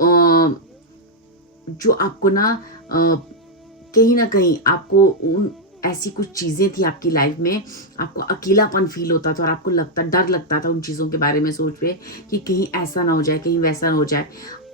आपको ना कहीं ना कहीं आपको उन ऐसी कुछ चीज़ें थी आपकी लाइफ में, आपको अकेलापन फील होता था और आपको डर लगता था उन चीज़ों के बारे में सोच के कि कहीं ऐसा ना हो जाए, कहीं वैसा ना हो जाए।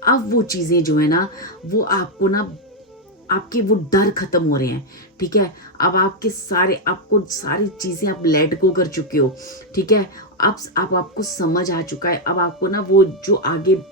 अब वो चीज़ें जो है ना, वो आपको ना, आपके वो डर खत्म हो रहे हैं। ठीक है, अब आपको सारी चीज़ें आप लेट गो कर चुके हो। ठीक है, अब आपको समझ आ चुका है। अब आपको ना वो जो आगे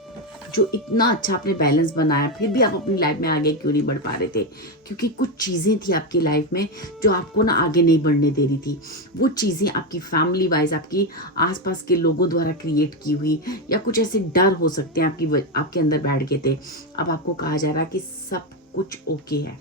जो इतना अच्छा आपने बैलेंस बनाया, फिर भी आप अपनी लाइफ में आगे क्यों नहीं बढ़ पा रहे थे? क्योंकि कुछ चीज़ें थी आपकी लाइफ में जो आपको ना आगे नहीं बढ़ने दे रही थी। वो चीज़ें आपकी फैमिली वाइज, आपकी आसपास के लोगों द्वारा क्रिएट की हुई, या कुछ ऐसे डर हो सकते हैं आपके अंदर बैठ गए थे। अब आपको कहा जा रहा है कि सब कुछ ओके है।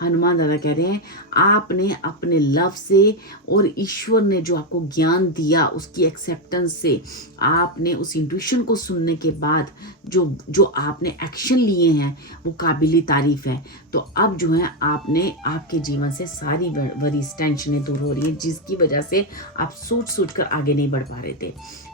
हनुमान दादा कह रहे हैं आपने अपने लव से और ईश्वर ने जो आपको ज्ञान दिया उसकी एक्सेप्टेंस से, आपने उस इंट्यूशन को सुनने के बाद जो आपने एक्शन लिए हैं वो काबिल तारीफ है। तो अब जो है आपके जीवन से सारी वरीज, टेंशनें दूर हो रही हैं, जिसकी वजह से आप सोच कर आगे नहीं बढ़ पा रहे थे।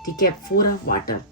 ठीक है, 4 ऑफ वाटर,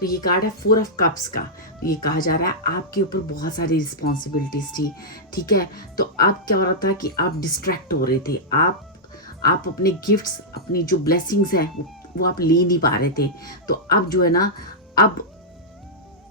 तो ये कार्ड है 4 ऑफ कप्स का। तो ये कहा जा रहा है आपके ऊपर बहुत सारी रिस्पॉन्सिबिलिटीज थी। ठीक है, तो अब क्या हो रहा था कि आप डिस्ट्रैक्ट हो रहे थे, आप अपने गिफ्ट्स, अपनी जो ब्लेसिंग्स हैं वो आप ले नहीं पा रहे थे। तो अब जो है ना, अब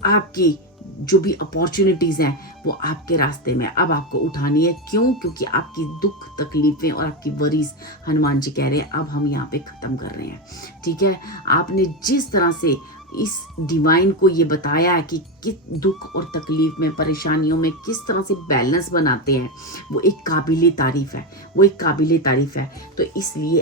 आपकी जो भी अपॉर्चुनिटीज हैं वो आपके रास्ते में अब आपको उठानी है। क्यों? क्योंकि आपकी दुख, तकलीफें और आपकी वरीज, हनुमान जी कह रहे हैं अब हम यहाँ पे खत्म कर रहे हैं। ठीक है, आपने जिस तरह से इस डिवाइन को ये बताया है कि किस दुख और तकलीफ में, परेशानियों में किस तरह से बैलेंस बनाते हैं, वो एक काबिल तारीफ है, वो एक काबिल तारीफ है। तो इसलिए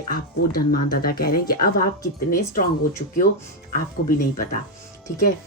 आपको हनुमान दादा कह रहे हैं कि अब आप कितने स्ट्रांग हो चुके हो आपको भी नहीं पता। ठीक है,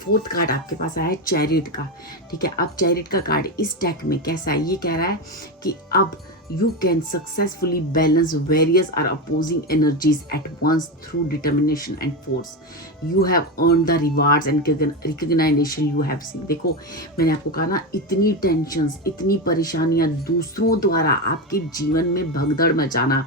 4th कार्ड आपके पास आया है चैरियट का। ठीक है, अब चैरियट का कार्ड इस डेक में कैसा है, ये कह रहा है कि अब you can successfully balance various or opposing energies at once through determination and force. You have earned the rewards and recognition you have seen. देखो मैंने आपको कहा ना, इतनी टेंशन्स, इतनी परेशानियां, दूसरों द्वारा आपके जीवन में भगदड़ मचाना,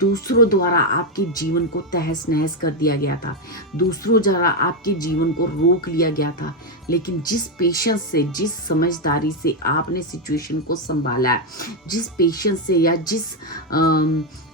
दूसरों द्वारा आपके जीवन को तहस नहस कर दिया गया था, दूसरों द्वारा आपके जीवन को रोक लिया गया था, लेकिन जिस पेशेंस से, जिस समझदारी से आपने सिचुएशन को संभाला है, जिस पेशेंस से या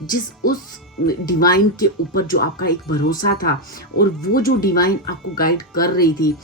जिस उस डिवाइन के ऊपर जो आपका एक भरोसा था, और वो जो डिवाइन आपको गाइड कर रही थी,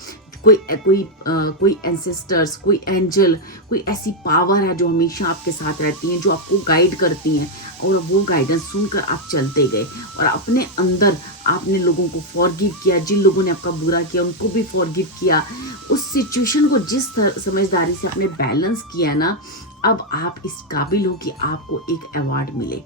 कोई एंसेस्टर्स, कोई एंजल, कोई ऐसी पावर है जो हमेशा आपके साथ रहती हैं, जो आपको गाइड करती हैं, और वो गाइडेंस सुनकर आप चलते गए और अपने अंदर आपने लोगों को फॉरगिव किया, जिन लोगों ने आपका बुरा किया उनको भी फॉरगिव किया। उस सिचुएशन को जिस समझदारी से आपने बैलेंस किया ना, अब आप इस काबिल हो कि आपको एक अवार्ड मिले।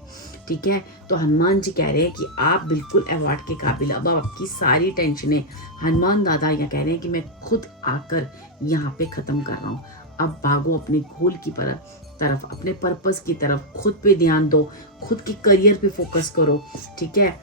ठीक है, तो हनुमान जी कह रहे हैं कि आप बिल्कुल अवार्ड के काबिल। अब आपकी सारी टेंशनें हनुमान दादा यहाँ कह रहे हैं कि मैं खुद आकर यहाँ पे ख़त्म कर रहा हूँ। अब भागो अपने गोल की तरफ, अपने पर्पस की तरफ, खुद पे ध्यान दो, खुद के करियर पे फोकस करो। ठीक है,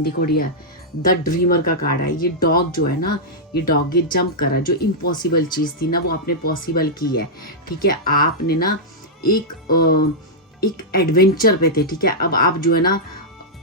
देखो डियर, द ड्रीमर का कार्ड है। ये डॉग जो है ना, ये डॉग ये जंप कर रहा है, जो इम्पॉसिबल चीज़ थी ना वो आपने पॉसिबल की है। ठीक है, आपने ना एक एडवेंचर पे थे। ठीक है, अब आप जो है ना,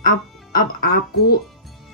अब आपको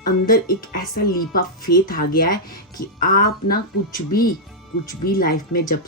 अंदर एक ऐसा लीप ऑफ फेथ आ गया है कि आप ना कुछ भी लाइफ में जब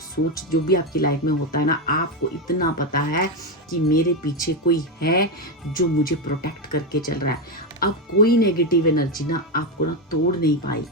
जो भी आपकी लाइफ में होता है ना, आपको इतना पता है कि मेरे पीछे कोई है जो मुझे प्रोटेक्ट करके चल रहा है। अब कोई नेगेटिव एनर्जी ना आपको ना तोड़ नहीं पाई।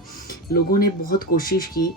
लोगों ने बहुत कोशिश की,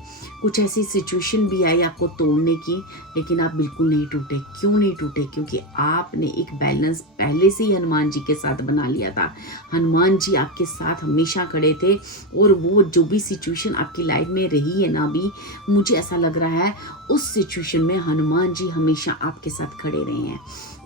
कुछ ऐसी सिचुएशन भी आई आपको तोड़ने की, लेकिन आप बिल्कुल नहीं टूटे। क्यों नहीं टूटे? क्योंकि आपने एक बैलेंस पहले से ही हनुमान जी के साथ बना लिया था। हनुमान जी आपके साथ हमेशा खड़े थे, और वो जो भी सिचुएशन आपकी लाइफ में रही है ना, अभी मुझे ऐसा लग रहा है उस सिचुएशन में हनुमान जी हमेशा आपके साथ खड़े रहे हैं,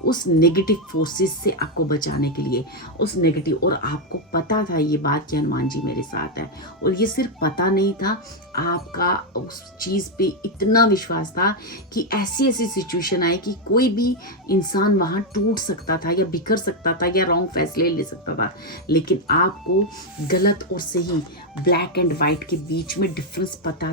उस नेगेटिव फोर्सेस से आपको बचाने के लिए, उस नेगेटिव। और आपको पता था ये बात कि हनुमान जी मेरे साथ है, और ये सिर्फ पता नहीं था, आपका उस चीज़ पे इतना विश्वास था कि ऐसी सिचुएशन आई कि कोई भी इंसान वहाँ टूट सकता था या बिखर सकता था या रॉन्ग फैसले ले सकता था, लेकिन आपको गलत और सही, ब्लैक एंड वाइट के बीच में डिफरेंस पता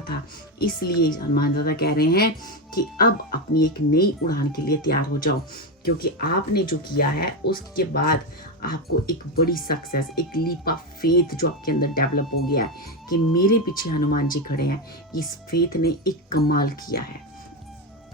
था। इसलिए हनुमान दादा कह रहे हैं कि अब अपनी एक नई उड़ान के लिए तैयार हो जाओ, क्योंकि आपने जो किया है उसके बाद आपको एक बड़ी सक्सेस, एक लीप ऑफ फेथ जो आपके अंदर डेवलप हो गया है कि मेरे पीछे हनुमान जी खड़े हैं। इस फेथ ने एक कमाल किया है।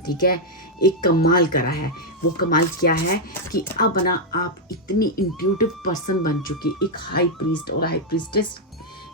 ठीक है, एक कमाल करा है। वो कमाल क्या है कि अब ना आप इतनी इंट्यूटिव पर्सन बन चुके, एक हाई प्रीस्ट और हाई प्रीस्टेस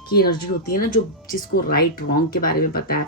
की एनर्जी होती है ना, जो जिसको राइट रॉन्ग के बारे में पता है,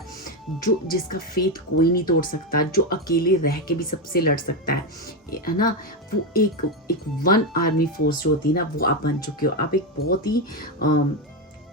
जो जिसका फेथ कोई नहीं तोड़ सकता, जो अकेले रह के भी सबसे लड़ सकता है ना, वो एक वन आर्मी फोर्स जो होती है ना, वो आप बन चुके हो। आप एक बहुत ही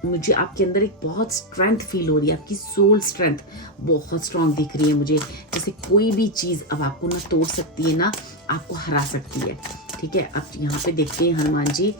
मुझे आपके अंदर एक बहुत स्ट्रेंथ फील हो रही है, आपकी सोल स्ट्रेंथ बहुत स्ट्रांग दिख रही है मुझे, जैसे कोई भी चीज़ अब आपको ना तोड़ सकती है ना आपको हरा सकती है। ठीक है, अब यहाँ पे देखते हैं हनुमान जी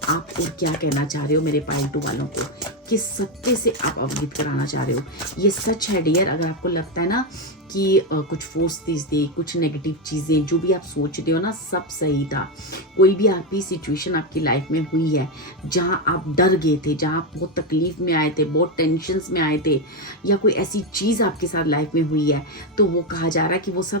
आप और क्या कहना चाह रहे हो मेरे पालतू वालों को, किस सत्य से आप अवगत कराना चाह रहे हो। ये सच है डियर, अगर आपको लगता है ना कि कुछ फोर्स थी, कुछ नेगेटिव चीज़ें जो भी आप सोचते हो ना, सब सही था। कोई भी आपकी सिचुएशन आपकी लाइफ में हुई है जहाँ आप डर गए थे, जहाँ आप बहुत तकलीफ में आए थे, बहुत टेंशन्स में आए थे, या कोई ऐसी चीज़ आपके साथ लाइफ में हुई है, तो वो कहा जा रहा है कि वो सब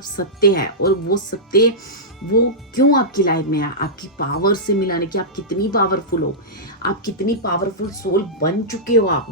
सत्य है। और वो सत्य वो क्यों आपकी लाइफ में है? आपकी पावर से मिलाने की, आप कितनी पावरफुल हो, आप कितनी पावरफुल सोल बन चुके हो आप,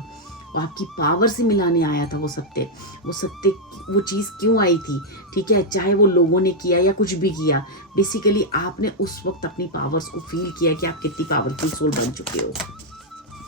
आपकी पावर से मिलाने आया था वो सत्य। वो चीज़ क्यों आई थी? ठीक है, चाहे वो लोगों ने किया या कुछ भी किया, बेसिकली आपने उस वक्त अपनी पावर्स को फील किया कि आप कितनी पावरफुल सोल बन चुके हो।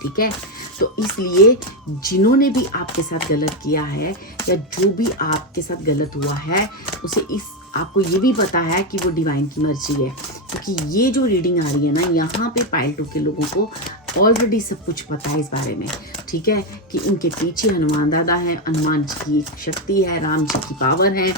ठीक है, तो इसलिए जिन्होंने भी आपके साथ गलत किया है या जो भी आपके साथ गलत हुआ है, उसे आपको ये भी पता है कि वो डिवाइन की मर्जी है, क्योंकि ये जो रीडिंग आ रही है ना, यहाँ पे पाइल 2 के लोगों को ऑलरेडी सब कुछ पता है इस बारे में। ठीक है, कि इनके पीछे हनुमान दादा हैं, हनुमान जी की एक शक्ति है, राम जी की पावर है।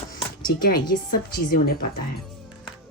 ठीक है, ये सब चीज़ें उन्हें पता है।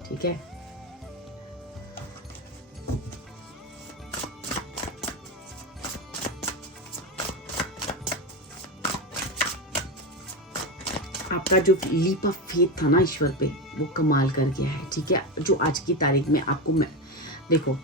ठीक है, आपका जो लीप ऑफ फेथ था ना ईश्वर पे, वो कमाल कर गया है, ठीक है। जो आज की तारीख में आपको मैं देखो,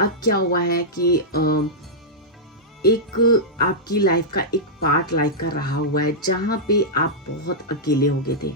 अब क्या हुआ है कि एक आपकी लाइफ का एक पार्ट लाइफ का रहा हुआ है जहाँ पे आप बहुत अकेले हो गए थे,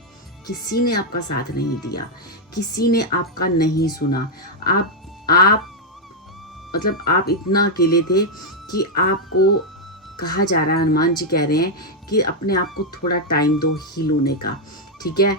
किसी ने आपका साथ नहीं दिया, किसी ने आपका नहीं सुना। आप मतलब आप इतना अकेले थे कि आपको कहा जा रहा है, हनुमान जी कह रहे हैं कि अपने आप को थोड़ा टाइम दो हील होने का, ठीक है।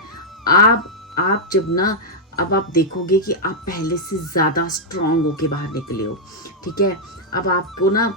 आप जब ना, अब आप देखोगे कि आप पहले से ज़्यादा स्ट्रांग होके बाहर निकले हो, ठीक है। अब आपको ना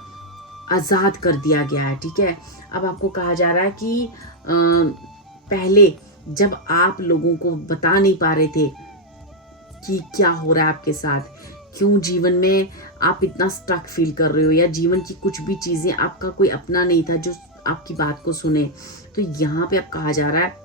आज़ाद कर दिया गया है, ठीक है। अब आपको कहा जा रहा है कि पहले जब आप लोगों को बता नहीं पा रहे थे कि क्या हो रहा है आपके साथ, क्यों जीवन में आप इतना स्टक फील कर रहे हो, या जीवन की कुछ भी चीज़ें, आपका कोई अपना नहीं था जो आपकी बात को सुने, तो यहाँ पे अब कहा जा रहा है,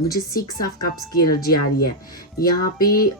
मुझे 6 ऑफ कप्स की एनर्जी आ रही है यहाँ पे।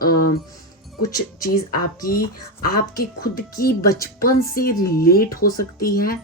कुछ चीज़ आपके खुद की बचपन से रिलेट हो सकती है,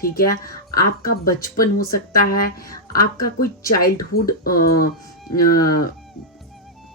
ठीक है। आपका बचपन हो सकता है, आपका कोई चाइल्डहुड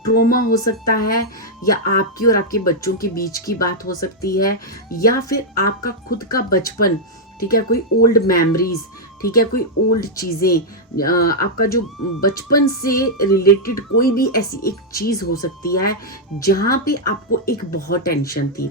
ट्रोमा हो सकता है, या आपकी और आपके बच्चों के बीच की बात हो सकती है, या फिर आपका खुद का बचपन, ठीक है। कोई ओल्ड मेमोरीज, ठीक है, कोई ओल्ड चीज़ें, आपका जो बचपन से रिलेटेड कोई भी ऐसी एक चीज़ हो सकती है जहाँ पे आपको एक बहुत टेंशन थी।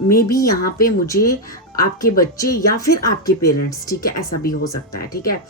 मे बी यहाँ पे मुझे आपके बच्चे या फिर आपके पेरेंट्स, ठीक है, ऐसा भी हो सकता है, ठीक है।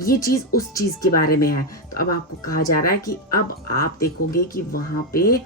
ये चीज़ उस चीज़ के बारे में है। तो अब आपको कहा जा रहा है कि अब आप देखोगे कि वहाँ पे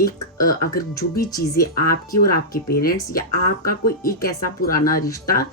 एक अगर जो भी चीज़ें आपकी और आपके पेरेंट्स या आपका कोई एक ऐसा पुराना रिश्ता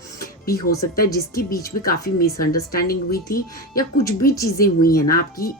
भी हो सकता है जिसके बीच में काफ़ी मिसअंडरस्टैंडिंग हुई थी, या कुछ भी चीज़ें हुई हैं ना आपकी,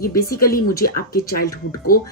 ये बेसिकली मुझे आपके चाइल्डहुड को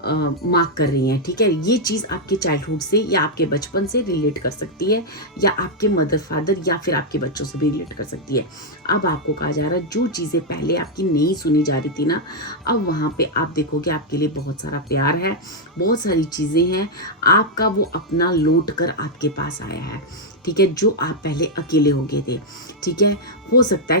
मार्क कर रही हैं, ठीक है। ये चीज़ आपके चाइल्डहुड से या आपके बचपन से रिलेट कर सकती है, या आपके मदर फादर या फिर आपके बच्चों से भी रिलेट कर सकती है। अब आपको कहा जा रहा है जो चीज़ें पहले आपकी नहीं सुनी जा रही थी ना, अब वहाँ पे आप देखोगे आपके लिए बहुत सारा प्यार है, बहुत सारी चीज़ें हैं, आपका वो अपना लौट कर आपके पास आया है, ठीक है, जो आप पहले अकेले हो गए थे, ठीक है। हो सकता है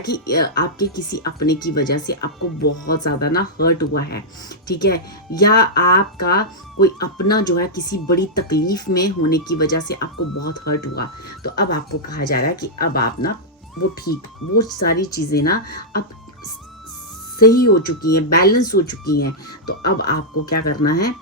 कि आपके किसी अपने की वजह से आपको बहुत ज़्यादा ना हर्ट हुआ है, ठीक है, या आपका कोई अपना जो है किसी बड़ी तकलीफ में होने की वजह से आपको बहुत हर्ट हुआ। तो अब आपको कहा जा रहा है कि अब आप ना वो सारी चीज़ें ना अब सही हो चुकी हैं, बैलेंस हो चुकी हैं। तो अब आपको क्या करना है,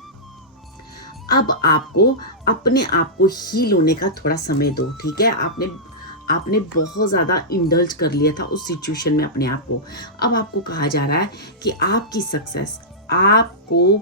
अब आपको अपने आप को हील होने का थोड़ा समय दो, ठीक है। आपने बहुत ज़्यादा इंडल्ज कर लिया था उस सिचुएशन में अपने आप को। अब आपको कहा जा रहा है कि आपकी सक्सेस आपको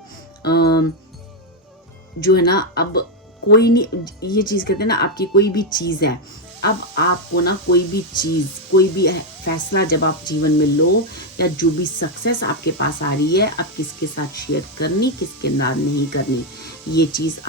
जो है ना, अब कोई नहीं, ये चीज़ कहते हैं ना, आपकी कोई भी चीज़ है, अब आपको ना कोई भी चीज़, कोई भी फैसला जब आप जीवन में लो, या जो भी सक्सेस आपके पास आ रही है, अब किसके साथ शेयर करनी, किसके साथ नहीं करनी, ये चीज़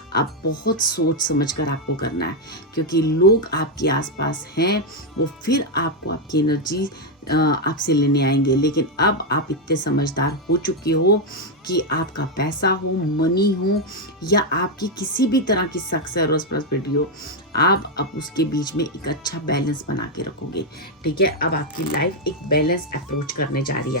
आप बहुत सोच समझ कर आपको करना है, क्योंकि लोग आपके आसपास हैं, वो फिर आपको आपकी एनर्जी आपसे लेने आएंगे। लेकिन अब आप इतने समझदार हो चुके हो कि आपका पैसा हो, मनी हो, या आपकी किसी भी तरह की सक्सेस और प्रॉस्पेरिटी हो, आप अब उसके बीच में एक अच्छा बैलेंस बना के रखोगे, ठीक है। अब आपकी लाइफ एक बैलेंस अप्रोच करने जा रही है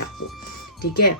आपको, ठीक है।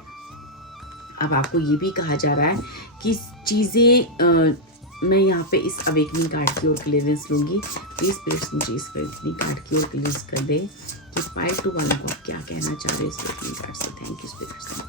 अब आपको ये भी कहा जा रहा है कि चीज़ें, मैं यहाँ पे इस अवेकनिंग कार्ड की ओर क्लियरेंस लूँगी। प्लीज़ स्पिरिट्स मुझे इस अवेकनिंग कार्ड की ओर क्लियरेंस कर दे कि 5 to 1 को आप क्या कहना चाह रहे हो इस अवेकनिंग कार्ड से। Thank you spirits.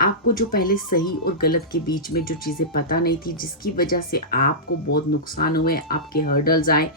आपको जो पहले सही और गलत के बीच में जो चीज़ें पता नहीं थी, जिसकी वजह से आपको बहुत नुकसान हुए, आपके हर्डल्स आए,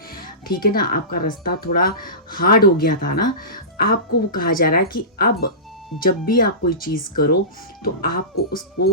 ठीक है ना, आपका रास्ता थोड़ा हार्ड हो गया था ना, आपको वो कहा जा रहा है कि अब जब भी आप कोई चीज़ करो तो आपको उसको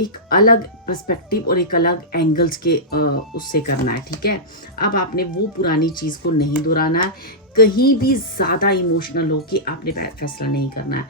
एक अलग पर्सपेक्टिव और एक अलग एंगल्स के उससे करना है, ठीक है। अब आपने वो पुरानी चीज़ को नहीं दोहराना है, कहीं भी ज़्यादा इमोशनल हो के आपने फैसला नहीं करना है।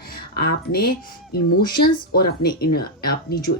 आपने इमोशंस और अपनी जो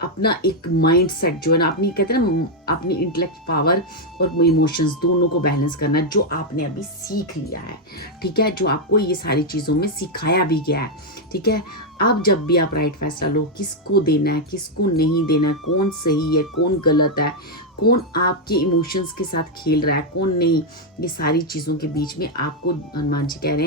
अपना एक माइंड सेट जो है ना, अपनी कहते हैं ना, अपनी इंटेलेक्ट पावर और इमोशंस दोनों को बैलेंस करना है, जो आपने अभी सीख लिया है, ठीक है, जो आपको ये सारी चीज़ों में सिखाया भी गया है, ठीक है। अब जब भी आप राइट फैसला लो, किसको देना है, किसको नहीं देना है, कौन सही है, कौन गलत है, कौन आपके इमोशंस के साथ खेल रहा है, कौन नहीं, ये सारी चीज़ों के बीच में आपको हनुमान जी कह रहे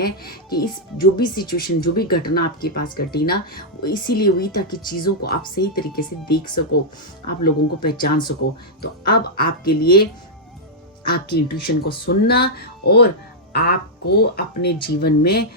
हैं कि इस जो भी सिचुएशन, जो भी घटना आपके पास घटी ना, वो इसीलिए हुई ताकि चीज़ों को आप सही तरीके से देख सको, आप लोगों को पहचान सको। तो अब आपके लिए आपकी इंट्यूशन को सुनना और आपको अपने जीवन में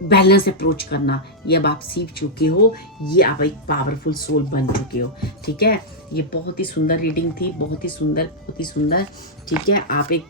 बैलेंस अप्रोच करना, ये अब आप सीख चुके हो, ये आप एक पावरफुल सोल बन चुके हो। ठीक है, ये बहुत ही सुंदर रीडिंग थी, बहुत ही सुंदर, बहुत ही सुंदर। ठीक है, आप एक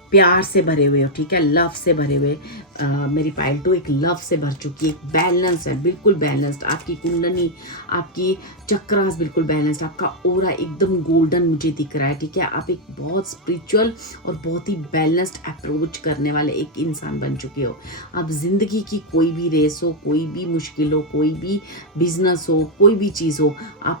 प्यार से भरे हुए हो, ठीक है, लव से भरे हुए। मेरी पाइल 2 एक लव से भर चुकी है, एक बैलेंस है, बिल्कुल बैलेंस्ड। आपकी कुंडली, आपकी चक्रास बिल्कुल बैलेंस्ड, आपका ऑरा एकदम गोल्डन मुझे दिख रहा है। ठीक है, आप एक बहुत स्पिरिचुअल और बहुत ही बैलेंस्ड अप्रोच करने वाले एक इंसान बन चुके हो। आप जिंदगी की कोई भी रेस हो, कोई भी मुश्किल हो, कोई भी बिजनेस हो, कोई भी चीज़ हो, आप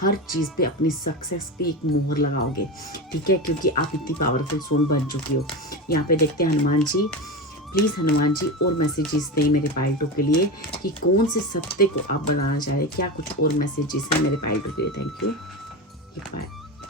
हर चीज़ पे अपनी सक्सेस की एक मोहर लगाओगे। ठीक है, क्योंकि आप इतनी पावरफुल सोल बन चुकी हो। यहाँ पे देखते हैं हनुमान जी, प्लीज़ हनुमान जी और मैसेजेस दें मेरे पाइल 2 के लिए कि कौन से सत्य को आप बताना चाह रहे हैं, क्या कुछ और मैसेजेस हैं मेरे पाइल 2 के लिए। Thank you. ये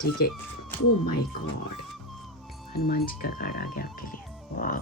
ठीक है, oh my God, Hanuman ji का कार्ड आ गया आपके लिए, वाह,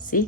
सी।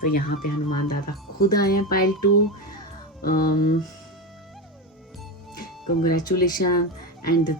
तो यहाँ पे हनुमान दादा खुद आए हैं पाइल 2। कंग्रेचुलेशन एंड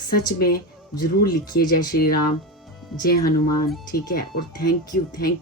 सच में ज़रूर लिखिए जय श्री राम, जय हनुमान। ठीक है, और थैंक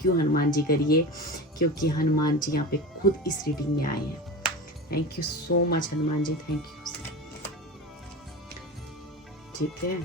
यू हनुमान जी करिए, क्योंकि हनुमान जी यहाँ पे खुद इस रीडिंग में आए हैं। Thank you so much Hanuman ji, thank you. ठीक है,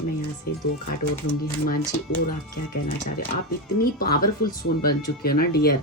मैं यहाँ से 2 कार्ड और लूंगी। हनुमान जी और आप क्या कहना चाह रहे हो? आप इतनी पावरफुल सोल बन चुके हो ना डियर,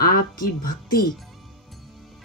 आपकी भक्ति,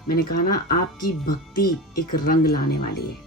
मैंने कहा ना, आपकी भक्ति एक रंग लाने वाली है।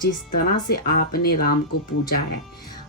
जिस तरह से आपने राम को पूजा है,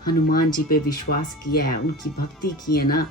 हनुमान जी पे विश्वास किया है, उनकी भक्ति की है ना,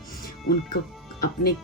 उनको अपनी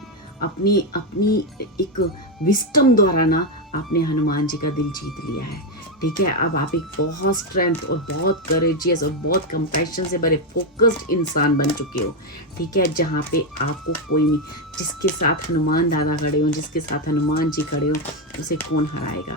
एक विस्टम द्वारा ना आपने हनुमान जी का दिल जीत लिया है। ठीक है, अब आप एक बहुत स्ट्रेंथ और बहुत करेजियस और बहुत कंपैशन से भरे फोकस्ड इंसान बन चुके हो। ठीक है, जहाँ पे आपको कोई नहीं, जिसके साथ हनुमान दादा खड़े हो, जिसके साथ हनुमान जी खड़े हो, उसे कौन हराएगा।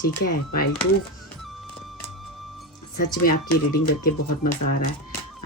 ठीक है, पाइल 2 सच में आपकी रीडिंग करके बहुत मज़ा आ रहा है।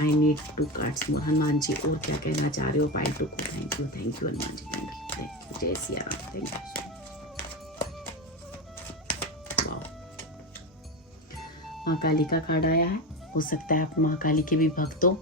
I need 2 cards more. Hanuman ji और क्या कहना चाह रहे हो पाइल 2 को? Thank you Hanuman ji, thank you, जय सिया राम, थैंक यू। महाकाली का कार्ड आया है, हो सकता है आप महाकाली के भी भक्त हो,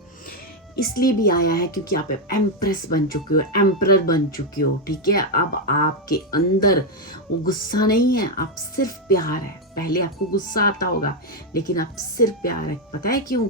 इसलिए भी आया है क्योंकि आप एम्प्रेस बन चुके हो, एम्परर बन चुके हो। ठीक है, अब आपके अंदर वो गुस्सा नहीं है, आप सिर्फ प्यार है। पहले आपको गुस्सा आता होगा, लेकिन आप सिर्फ प्यार है। पता है क्यों?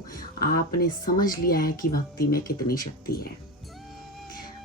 आपने समझ लिया है कि भक्ति में कितनी शक्ति है।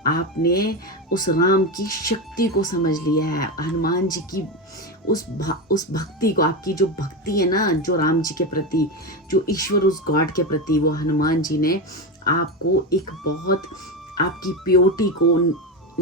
आपने उस राम की शक्ति को समझ लिया है, हनुमान जी की उस भक्ति को। आपकी जो भक्ति है ना, जो राम जी के प्रति, जो ईश्वर, उस गॉड के प्रति, वो हनुमान जी ने आपको एक बहुत, आपकी प्योरिटी को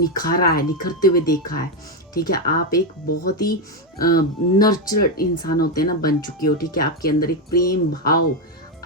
निखारा है, निखरते हुए देखा है। ठीक है, आप एक बहुत ही नर्चर्ड इंसान होते हैं ना, बन चुके हो। ठीक है, आपके अंदर एक प्रेम भाव,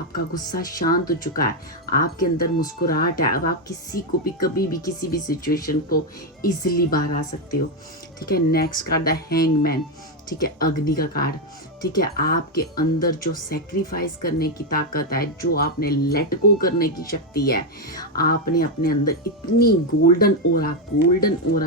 आपका गुस्सा शांत हो चुका है, आपके अंदर मुस्कुराहट है। अब आप किसी को भी, कभी भी, किसी भी सिचुएशन को इजीली बाहर आ सकते हो। ठीक है, नेक्स्ट कार्ड द हैंगमैन। ठीक है, अग्नि का कार्ड। ठीक है, आपके अंदर जो सेक्रीफाइस करने की ताकत है, जो आपने लेट गो करने की शक्ति है, आपने अपने अंदर इतनी गोल्डन ओरा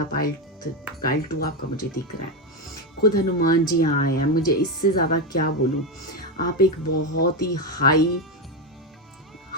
पाइल 2 आपका मुझे दिख रहा है। खुद हनुमान जी यहाँ आए हैं, मुझे इससे ज़्यादा क्या बोलूँ। आप एक बहुत ही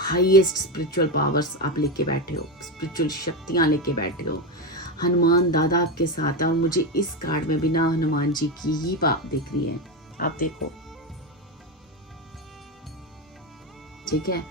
हाईएस्ट स्पिरिचुअल पावर्स आप लेके बैठे हो, स्पिरिचुअल शक्तियाँ लेके बैठे हो। हनुमान दादा आपके साथ है, और मुझे इस कार्ड में भी ना हनुमान जी की ही बात दिख रही है। आप देखो, ठीक है,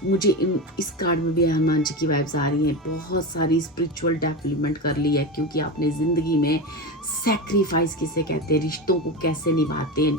मुझे इस कार्ड में भी हनुमान जी की वाइब्स आ रही हैं। बहुत सारी स्पिरिचुअल डेवलपमेंट कर ली है, क्योंकि आपने ज़िंदगी में सैक्रिफाइस किसे कहते हैं, रिश्तों को कैसे निभाते हैं,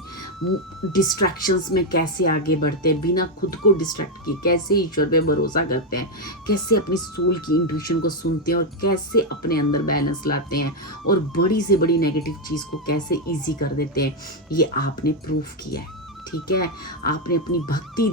डिस्ट्रैक्शंस में कैसे आगे बढ़ते हैं, बिना खुद को डिस्ट्रैक्ट किए कैसे ईश्वर पे भरोसा करते हैं, कैसे अपनी सोल की इंट्यूशन को सुनते हैं, और कैसे अपने अंदर बैलेंस लाते हैं, और बड़ी से बड़ी नेगेटिव चीज़ को कैसे ईजी कर देते हैं, ये आपने प्रूफ किया है। ठीक है, आपने अपनी भक्ति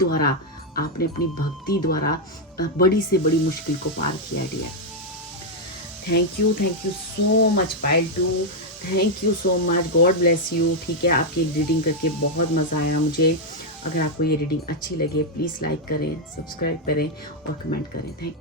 द्वारा बड़ी से बड़ी मुश्किल को पार किया dear. Thank you so much pile 2। Thank you so much, God bless you. ठीक है, आपकी रीडिंग करके बहुत मज़ा आया मुझे। अगर आपको ये रीडिंग अच्छी लगे प्लीज़ लाइक करें, सब्सक्राइब करें और कमेंट करें। थैंक।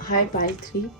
हाय पाइल 3,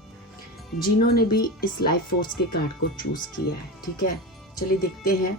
जिन्होंने भी इस लाइफ फोर्स के कार्ड को चूज़ किया है, ठीक है, चलिए देखते हैं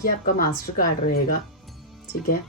कि आपका मास्टर कार्ड रहेगा। ठीक है,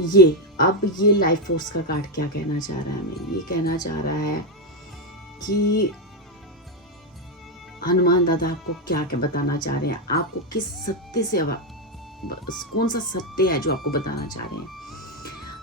ये लाइफ फोर्स का कार्ड क्या कहना चाह रहा है हमें? ये कहना चाह रहा है कि हनुमान दादा आपको क्या क्या बताना चाह रहे हैं, आपको किस सत्य से, कौन सा सत्य है जो आपको बताना चाह रहे हैं।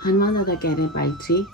हनुमान दादा कह रहे हैं पाइल 3,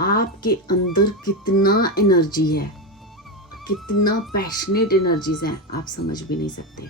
आपके अंदर कितना एनर्जी है, कितना पैशनेट एनर्जीज हैं, आप समझ भी नहीं सकते।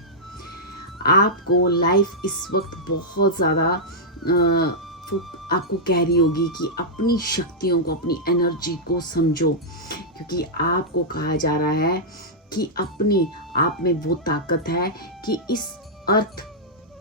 आपको लाइफ इस वक्त बहुत ज़्यादा आपको कह रही होगी कि अपनी शक्तियों को, अपनी एनर्जी को समझो, क्योंकि आपको कहा जा रहा है कि अपनी आप में वो ताकत है कि इस अर्थ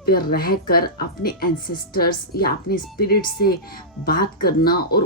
पर रहकर अपने एंसेस्टर्स या अपने स्पिरिट से बात करना और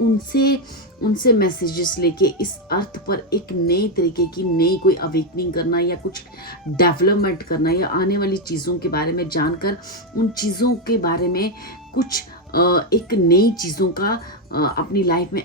उनसे मैसेजेस लेके इस अर्थ पर एक नई तरीके की नई कोई अवेकनिंग करना या कुछ डेवलपमेंट करना या आने वाली चीज़ों के बारे में जानकर उन चीज़ों के बारे में कुछ एक नई चीज़ों का अपनी लाइफ में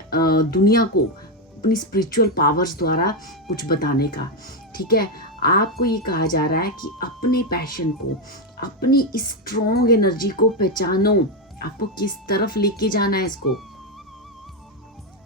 दुनिया को अपनी स्पिरिचुअल पावर्स द्वारा कुछ बताने का। ठीक है, आपको ये कहा जा रहा है कि अपने पैशन को, अपनी स्ट्रॉन्ग एनर्जी को पहचानो, आपको किस तरफ लेके जाना है इसको।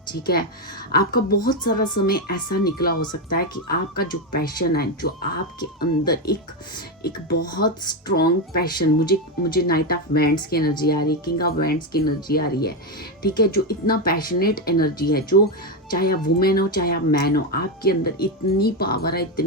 ठीक है, आपका बहुत सारा समय ऐसा निकला हो सकता है कि आपका जो पैशन है, जो आपके अंदर एक बहुत स्ट्रॉन्ग पैशन, मुझे नाइट ऑफ वैंड्स की एनर्जी आ रही है, किंग ऑफ वैंड्स की एनर्जी आ रही है। ठीक है, जो इतना पैशनेट एनर्जी है, जो चाहे आप वुमेन हो चाहे आप मैन हो, आपके अंदर इतनी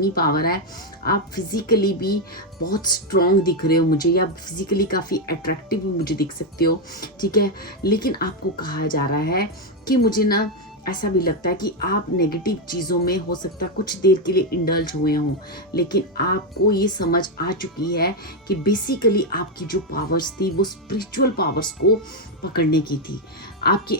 पावर है, आप फिजिकली भी बहुत स्ट्रॉन्ग दिख रहे हो मुझे, या फिजिकली काफ़ी अट्रैक्टिव भी मुझे दिख सकते हो। ठीक है, लेकिन आपको कहा जा रहा है कि मुझे ना ऐसा भी लगता है कि आप नेगेटिव चीज़ों में हो सकता है कुछ देर के लिए इंडल्ज हुए हों, लेकिन आपको ये समझ आ चुकी है कि बेसिकली आपकी जो पावर्स थी वो स्पिरिचुअल पावर्स को पकड़ने की थी। आपकी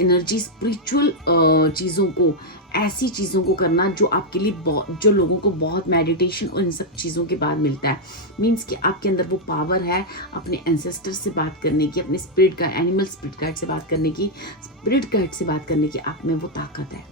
एनर्जी स्पिरिचुअल चीज़ों को, ऐसी चीज़ों को करना जो आपके लिए जो लोगों को बहुत मेडिटेशन और इन सब चीज़ों के बाद मिलता है। मीन्स कि आपके अंदर वो पावर है अपने एंसेस्टर से बात करने की, अपने स्पिरिट का, एनिमल स्पिरिट गाइड से बात करने की, स्पिरिट गाइड से बात करने की, आप में वो ताकत है।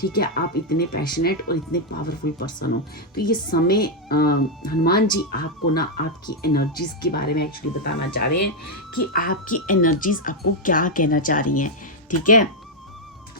ठीक है, आप इतने पैशनेट और इतने पावरफुल पर्सन हो। तो ये समय हनुमान जी आपको ना आपकी एनर्जीज के बारे में एक्चुअली बताना चाह रहे हैं कि आपकी एनर्जीज आपको क्या कहना चाह रही हैं। ठीक है,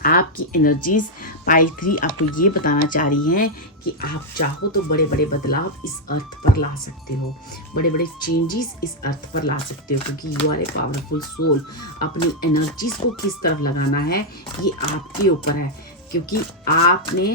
आपकी एनर्जीज पाइल 3 आपको ये बताना चाह रही हैं कि आप चाहो तो बड़े बड़े बदलाव इस अर्थ पर ला सकते हो, बड़े बड़े चेंजेस इस अर्थ पर ला सकते हो, क्योंकि you are a powerful soul. अपनी एनर्जीज को किस तरफ लगाना है ये आपके ऊपर है, क्योंकि आपने,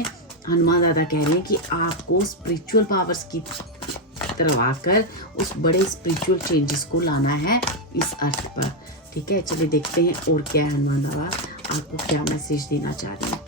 हनुमान दादा कह रहे हैं कि आपको स्पिरिचुअल पावर्स की तरफ आकर उस बड़े स्पिरिचुअल चेंजेस को लाना है इस अर्थ पर। ठीक है, चलिए देखते हैं और क्या है हनुमान दादा आपको क्या मैसेज देना चाह रही हैं।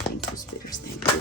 Thank you spirits, thank you.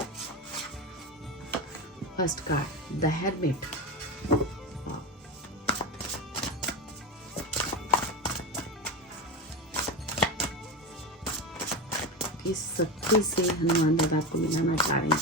First card the hermit. किस सत्य से हनुमान दादा आपको मिलाना चाह रहे हैं,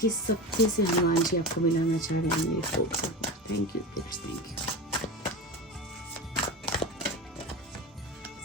किस सत्य से हनुमान जी आपको मिलाना चाह रहे हैं मेरे को। Thank you spirits, thank you.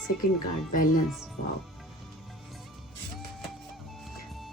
Second card balance, wow.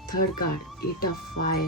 Third card eight of fire,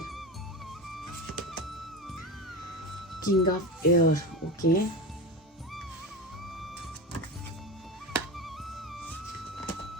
king of air, okay.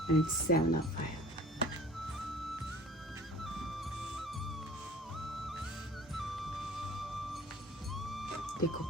And seven of fire. देखो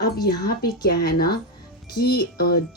अब यहाँ पे क्या है ना कि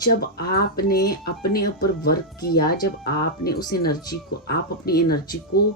जब आपने अपने ऊपर वर्क किया, जब आपने उस एनर्जी को, आप अपनी एनर्जी को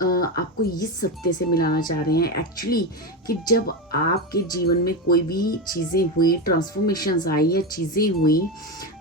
आपको इस सत्य से मिलाना चाह रहे हैं एक्चुअली कि जब आपके जीवन में कोई भी चीज़ें हुई, ट्रांसफॉर्मेशंस आई या चीज़ें हुई,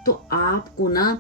तो आपको ना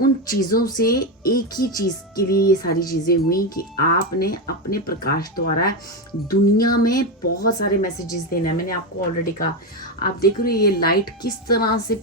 उन चीज़ों से एक ही चीज़ के लिए ये सारी चीज़ें हुई कि आपने अपने प्रकाश द्वारा दुनिया में बहुत सारे मैसेजेस देना है। मैंने आपको ऑलरेडी कहा, आप देख रहे हो ये लाइट किस तरह से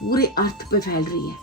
पूरे अर्थ पे फैल रही है,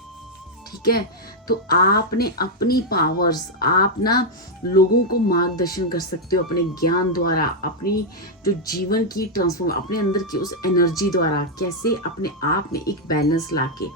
ठीक है। तो आपने अपनी पावर्स, आप ना लोगों को मार्गदर्शन कर सकते हो अपने ज्ञान द्वारा, अपनी जो जीवन की ट्रांसफॉर्म, अपने अंदर की उस एनर्जी द्वारा, कैसे अपने आप में एक बैलेंस लाके,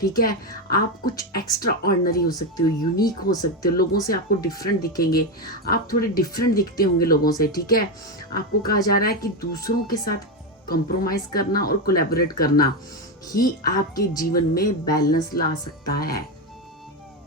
ठीक है। आप कुछ एक्स्ट्रा ऑर्डिनरी हो सकते हो, यूनिक हो सकते हो, लोगों से आपको डिफरेंट दिखेंगे, आप थोड़े डिफरेंट दिखते होंगे लोगों से, ठीक है। आपको कहा जा रहा है कि दूसरों के साथ कंप्रोमाइज करना और कोलैबोरेट करना ही आपके जीवन में बैलेंस ला सकता है,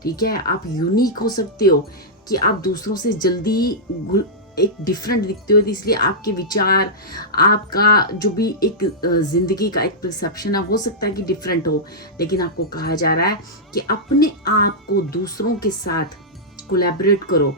ठीक है। आप यूनिक हो सकते हो कि आप दूसरों से जल्दी एक डिफरेंट दिखते हो, इसलिए आपके विचार, आपका जो भी एक जिंदगी का एक परसेप्शन है, हो सकता है कि डिफरेंट हो, लेकिन आपको कहा जा रहा है कि अपने आप को दूसरों के साथ कोलैबोरेट करो,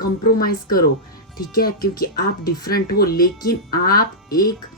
कंप्रोमाइज करो, ठीक है, क्योंकि आप डिफरेंट हो, लेकिन आप एक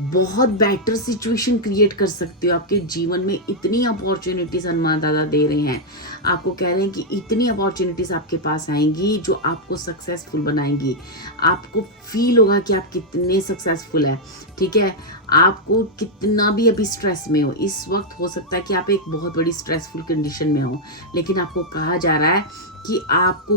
बहुत बेटर सिचुएशन क्रिएट कर सकते हो। आपके जीवन में इतनी अपॉर्चुनिटीज हनुमान दादा दे रहे हैं, आपको कह रहे हैं कि इतनी अपॉर्चुनिटीज आपके पास आएंगी जो आपको सक्सेसफुल बनाएंगी। आपको फील होगा कि आप कितने सक्सेसफुल है, ठीक है। आपको कितना भी अभी स्ट्रेस में हो, इस वक्त हो सकता है कि आप एक बहुत बड़ी स्ट्रेसफुल कंडीशन में हो, लेकिन आपको कहा जा रहा है कि आपको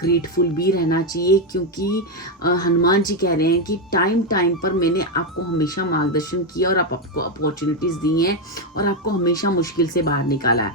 ग्रेटफुल भी रहना चाहिए, क्योंकि हनुमान जी कह रहे हैं कि टाइम टाइम पर मैंने आपको हमेशा मार्गदर्शन किया और आपको अपॉर्चुनिटीज दी हैं और आपको हमेशा मुश्किल से बाहर निकाला है।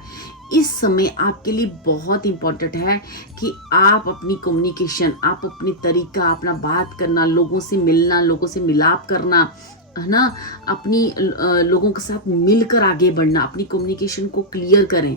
इस समय आपके लिए बहुत इम्पोर्टेंट है कि आप अपनी कम्युनिकेशन, आप अपनी तरीका, अपना बात करना, लोगों से मिलना, लोगों से मिलाप करना, है ना, अपनी लोगों के साथ मिलकर आगे बढ़ना, अपनी कम्युनिकेशन को क्लियर करें,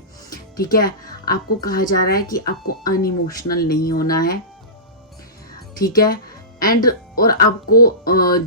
ठीक है। आपको कहा जा रहा है कि आपको अनइमोशनल नहीं होना है, ठीक है। एंड और आपको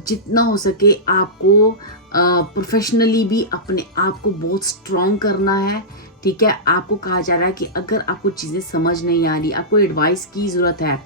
जितना हो सके आपको प्रोफेशनली भी अपने आप को बहुत स्ट्रॉन्ग करना है, ठीक है। आपको कहा जा रहा है कि अगर आपको चीज़ें समझ नहीं आ रही, आपको एडवाइस की ज़रूरत है,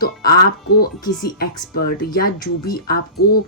तो आपको किसी एक्सपर्ट या जो भी आपको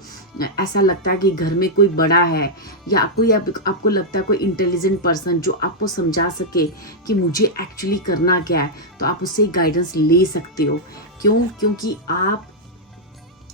ऐसा लगता है कि घर में कोई बड़ा है या कोई आपको लगता है कोई इंटेलिजेंट पर्सन जो आपको समझा सके कि मुझे एक्चुअली करना क्या है, तो आप उससे गाइडेंस ले सकते हो। क्यों? क्योंकि आप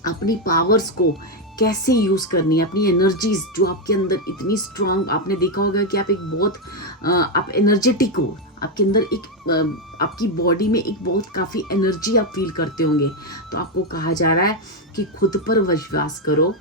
अपनी पावर्स को कैसे यूज़ करनी है, अपनी एनर्जीज जो आपके अंदर इतनी स्ट्रांग, आपने देखा होगा कि आप एक बहुत आप एनर्जेटिक हो, आपके अंदर एक आपकी बॉडी में एक बहुत काफ़ी एनर्जी आप फील करते होंगे। तो आपको कहा जा रहा है कि खुद पर विश्वास करो,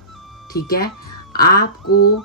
ठीक है। आपको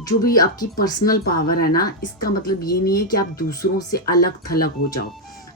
जो भी आपकी पर्सनल पावर है ना, इसका मतलब ये नहीं है कि आप दूसरों से अलग थलग हो जाओ,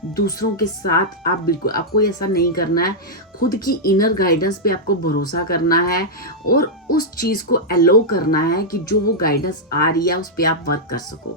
दूसरों के साथ आप बिल्कुल, आपको ऐसा नहीं करना है। खुद की इनर गाइडेंस पे आपको भरोसा करना है और उस चीज़ को अलाउ करना है कि जो वो गाइडेंस आ रही है उस पर आप वर्क कर सको,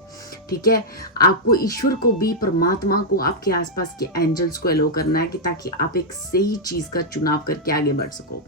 ठीक है। आपको ईश्वर को भी, परमात्मा को, आपके आसपास के एंजल्स को अलाउ करना है कि ताकि आप एक सही चीज़ का चुनाव करके आगे बढ़ सको,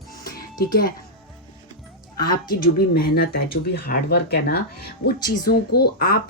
ठीक है। आपकी जो भी मेहनत है, जो भी हार्डवर्क है ना, वो चीज़ों को आप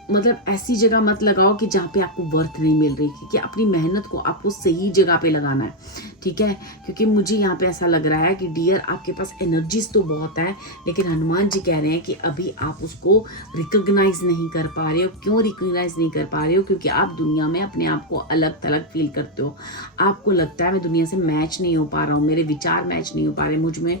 मतलब ऐसी जगह मत लगाओ कि जहाँ पे आपको वर्थ नहीं मिल रही, क्योंकि अपनी मेहनत को आपको सही जगह पे लगाना है, ठीक है। क्योंकि मुझे यहाँ पे ऐसा लग रहा है कि डियर आपके पास एनर्जीज तो बहुत है, लेकिन हनुमान जी कह रहे हैं कि अभी आप उसको रिकॉग्नाइज नहीं कर पा रहे हो। क्यों रिकॉग्नाइज नहीं कर पा रहे हो? क्योंकि आप दुनिया में अपने आप को अलग थलग फील करते हो। आपको लगता है मैं दुनिया से मैच नहीं हो पा रहा हूँ, मेरे विचार मैच नहीं हो पा रहे, मुझ में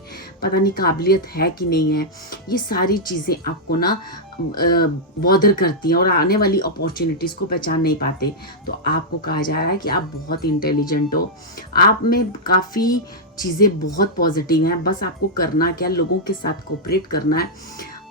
पता नहीं काबिलियत है कि नहीं है। ये सारी चीज़ें आपको ना बॉदर करती हैं और आने वाली अपॉर्चुनिटीज़ को पहचान नहीं पाते। तो आपको कहा जा रहा है कि आप बहुत इंटेलिजेंट हो, आप में काफ़ी चीज़ें बहुत पॉजिटिव हैं। बस आपको करना क्या, लोगों के साथ कोऑपरेट करना है,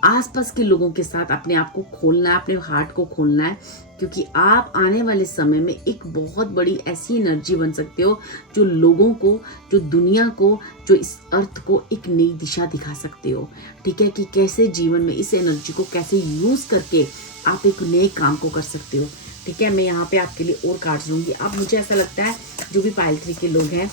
आसपास के लोगों के साथ अपने आप को खोलना है, अपने हार्ट को खोलना है, क्योंकि आप आने वाले समय में एक बहुत बड़ी ऐसी एनर्जी बन सकते हो जो लोगों को, जो दुनिया को, जो इस अर्थ को एक नई दिशा दिखा सकते हो, ठीक है। कि कैसे जीवन में इस एनर्जी को कैसे यूज़ करके आप एक नए काम को कर सकते हो, ठीक है। मैं यहाँ पे आपके लिए और कार्ड्स लूँगी। अब मुझे ऐसा लगता है जो भी पाइल 3 के लोग हैं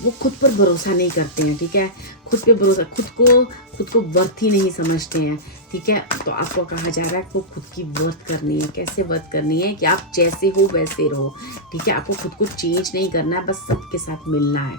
वो खुद पर भरोसा नहीं करते हैं, ठीक है। खुद पे भरोसा, खुद को वर्थ ही नहीं समझते हैं, ठीक है। तो आपको कहा जा रहा है आपको खुद की वर्थ करनी है। कैसे वर्थ करनी है? कि आप जैसे हो वैसे रहो, ठीक है। आपको खुद को चेंज नहीं करना है, बस सबके साथ मिलना है,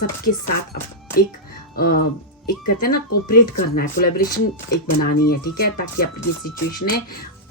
सबके साथ एक कहते हैं ना कोऑपरेट करना है, कोलैबोरेशन एक बनानी है, ठीक है, ताकि आपकी ये सिचुएशन है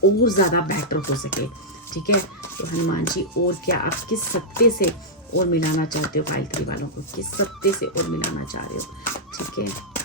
और ज़्यादा बेटर हो सके। ठीक है। तो हनुमान जी और क्या आप किस सत्ते से और मिलाना चाहते हो पाइल 3 वालों को, किस सत्ते से और मिलाना चाह रहे हो, ठीक है।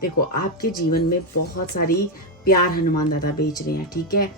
देखो आपके जीवन में बहुत सारी प्यार हनुमान दादा भेज रहे हैं, ठीक है,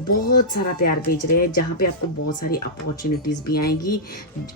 बहुत सारा प्यार भेज रहे हैं, जहाँ पे आपको बहुत सारी अपॉर्चुनिटीज़ भी आएंगी।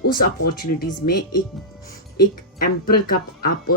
उस अपॉर्चुनिटीज़ में एक एम्परर का आप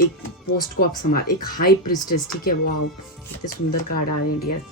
एक पोस्ट को आप संभाल, एक हाई प्रिस्टेस, ठीक है। वाह कितने सुंदर कार्ड आ रहे हैं डियर,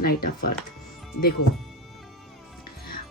नाइट ऑफ अर्थ। देखो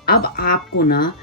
अब आपको ना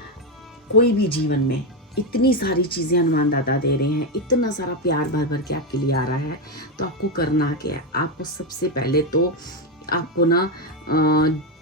कोई भी जीवन में इतनी सारी चीज़ें हनुमान दादा दे रहे हैं, इतना सारा प्यार भर भर के आपके लिए आ रहा है, तो आपको करना क्या है, आपको सबसे पहले तो आपको ना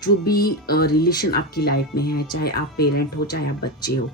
जो भी रिलेशन आपकी लाइफ में है, चाहे आप पेरेंट हो चाहे आप बच्चे हो,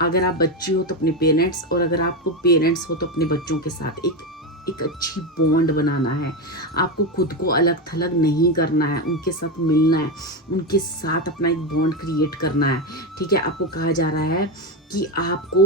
अगर आप बच्चे हो तो अपने पेरेंट्स, और अगर आपको पेरेंट्स हो तो अपने बच्चों के साथ एक अच्छी बॉन्ड बनाना है। आपको खुद को अलग थलग नहीं करना है, उनके साथ मिलना है, उनके साथ अपना एक बॉन्ड क्रिएट करना है, ठीक है। आपको कहा जा रहा है कि आपको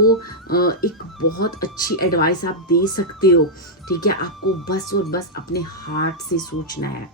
एक बहुत अच्छी एडवाइस आप दे सकते हो, ठीक है। आपको बस और बस अपने हार्ट से सोचना है,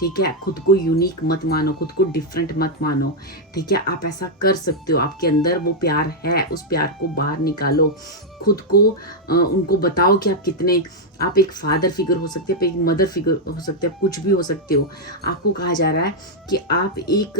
ठीक है। खुद को यूनिक मत मानो, खुद को डिफरेंट मत मानो, ठीक है। आप ऐसा कर सकते हो, आपके अंदर वो प्यार है, उस प्यार को बाहर निकालो, खुद को उनको बताओ कि आप कितने, आप एक फादर फिगर हो सकते हैं, आप एक मदर फिगर हो सकते हैं, आप कुछ भी हो सकते हो। आपको कहा जा रहा है कि आप एक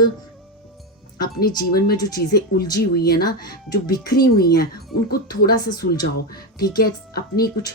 अपने जीवन में जो चीज़ें उलझी हुई है ना, जो बिखरी हुई हैं, उनको थोड़ा सा सुलझाओ, ठीक है। अपनी कुछ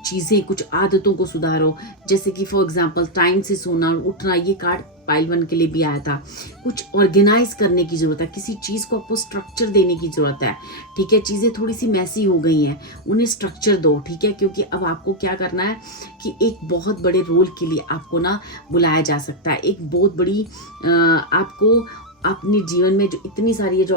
चीज़ें, कुछ आदतों को सुधारो, जैसे कि फॉर एग्जांपल टाइम से सोना उठना, ये कार्ड पाइल 1 के लिए भी आया था। कुछ ऑर्गेनाइज करने की ज़रूरत है, किसी चीज़ को आपको स्ट्रक्चर देने की ज़रूरत है, ठीक है। चीज़ें थोड़ी सी मैसी हो गई हैं, उन्हें स्ट्रक्चर दो, ठीक है। क्योंकि अब आपको क्या करना है कि एक बहुत बड़े रोल के लिए आपको ना बुलाया जा सकता है, एक बहुत बड़ी आपको अपने जीवन में जो इतनी सारी है, जो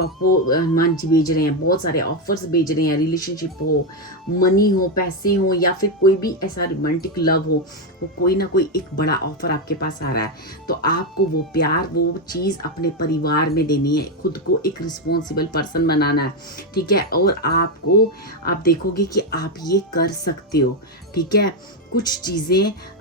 आपको हनुमान जी भेज रहे हैं, बहुत सारे ऑफर्स भेज रहे हैं, रिलेशनशिप हो, मनी हो, पैसे हो, या फिर कोई भी ऐसा रोमांटिक लव हो, वो कोई ना कोई एक बड़ा ऑफर आपके पास आ रहा है। तो आपको वो प्यार, वो चीज़ अपने परिवार में देनी है, खुद को एक रिस्पॉन्सिबल पर्सन बनाना है, ठीक है। और आप देखोगे कि आप ये कर सकते हो, ठीक है। कुछ चीज़ें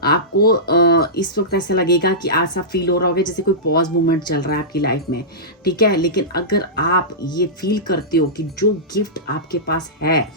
आपको इस वक्त ऐसा लगेगा कि आज आप फील हो रहा होगा जैसे कोई पॉज मोमेंट चल रहा है आपकी लाइफ में, ठीक है। लेकिन अगर आप ये फील करते हो कि जो गिफ्ट आपके पास है,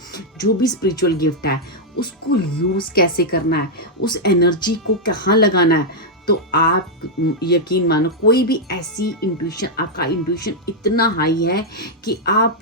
जो भी स्पिरिचुअल गिफ्ट है, उसको यूज़ कैसे करना है, उस एनर्जी को कहाँ लगाना है, तो आप यकीन मानो कोई भी ऐसी इंट्यूशन, आपका इंट्यूशन इतना हाई है कि आप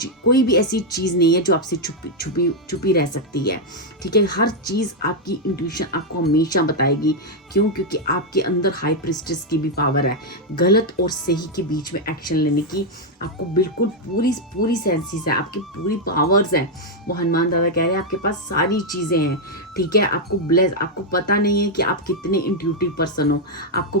कोई भी ऐसी चीज़ नहीं है जो आपसे छुपी रह सकती है, ठीक है। हर चीज़ आपकी इंट्यूशन आपको हमेशा बताएगी। क्यों? क्योंकि आपके अंदर हाई प्रिस्टेस की भी पावर है, गलत और सही के बीच में एक्शन लेने की आपको बिल्कुल पूरी सेंसेस है, आपकी पूरी पावर्स हैं। वो हनुमान दादा कह रहे हैं आपके पास सारी चीज़ें हैं, ठीक है। आपको पता नहीं है कि आप कितने इंट्यूटिव पर्सन हो, आपको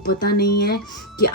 पता नहीं है कि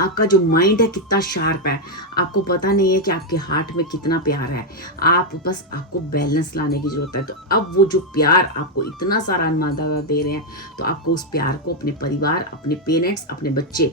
आपका जो माइंड है कितना शार्प है, आपको पता नहीं है कि आपके हार्ट में कितना प्यार है। आपको बैलेंस लाने की जरूरत है। तो अब वो जो प्यार आपको इतना सारा हनुमान दादा दे रहे हैं, तो आपको उस प्यार को अपने परिवार, अपने पेरेंट्स, अपने बच्चे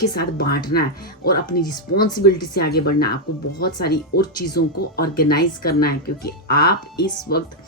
के साथ बांटना है और अपनी रिस्पॉन्सिबिलिटी से आगे बढ़ना है। आपको बहुत सारी और चीज़ों को ऑर्गेनाइज करना है, क्योंकि आप इस वक्त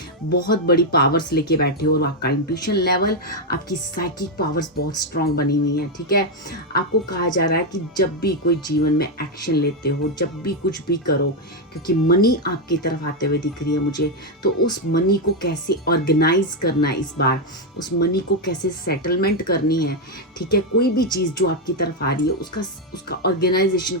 बहुत बड़ी पावर्स लेके बैठे हो और आपका इंट्यूशन लेवल, आपकी साइकिक पावर्स बहुत स्ट्रांग बनी हुई हैं, ठीक है। आपको कहा जा रहा है कि जब भी कोई जीवन में एक्शन लेते हो, जब भी कुछ भी करो, क्योंकि मनी आपकी तरफ आते हुए दिख रही है मुझे, तो उस मनी को कैसे ऑर्गेनाइज करना है, इस बार उस मनी को कैसे सेटलमेंट करनी है, ठीक है। कोई भी चीज़ जो आपकी तरफ आ रही है उसका ऑर्गेनाइजेशन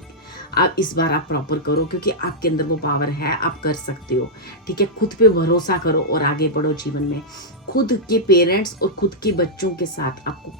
आप इस बार आप प्रॉपर करो, क्योंकि आपके अंदर वो पावर है, आप कर सकते हो, ठीक है। खुद पे भरोसा करो और आगे बढ़ो जीवन में। खुद के पेरेंट्स और खुद के बच्चों के साथ आपको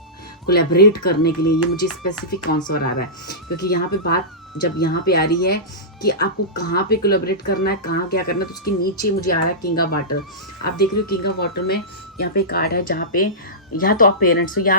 कोलैबोरेट करने के लिए, ये मुझे स्पेसिफिक आंसर आ रहा है, क्योंकि यहाँ पे बात जब यहाँ पे आ रही है कि आपको कहाँ पे कोलैबोरेट करना है, कहाँ क्या करना है, तो उसके नीचे मुझे आ रहा है किंग ऑफ वाटर। आप देख रहे हो किंग ऑफ वाटर में यहाँ पे कार्ड है, जहाँ पे या तो आप पेरेंट्स हो या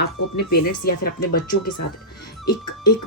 आपको अपने पेरेंट्स या फिर अपने बच्चों के साथ एक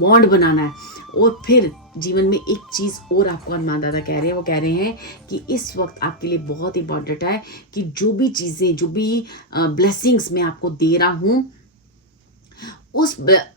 बॉन्ड बनाना है। और फिर जीवन में एक चीज़ और आपको हनुमान दादा कह रहे हैं, वो कह रहे हैं कि इस वक्त आपके लिए बहुत इंपॉर्टेंट है कि जो भी चीज़ें, जो भी ब्लेसिंग्स मैं आपको दे रहा हूँ,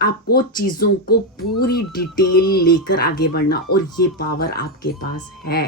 आपको चीज़ों को पूरी डिटेल लेकर आगे बढ़ना, और ये पावर आपके पास है।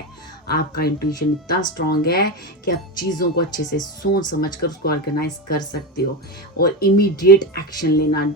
आपका इंट्यूशन इतना स्ट्रांग है कि आप चीज़ों को अच्छे से सोच समझ कर उसको ऑर्गेनाइज कर सकते हो और इमीडिएट एक्शन लेना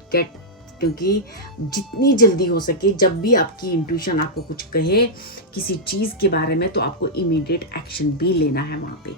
क्योंकि जितनी जल्दी हो सके जब भी आपकी इंट्यूशन आपको कुछ कहे किसी चीज़ के बारे में तो आपको इमीडिएट एक्शन भी लेना है वहाँ पे,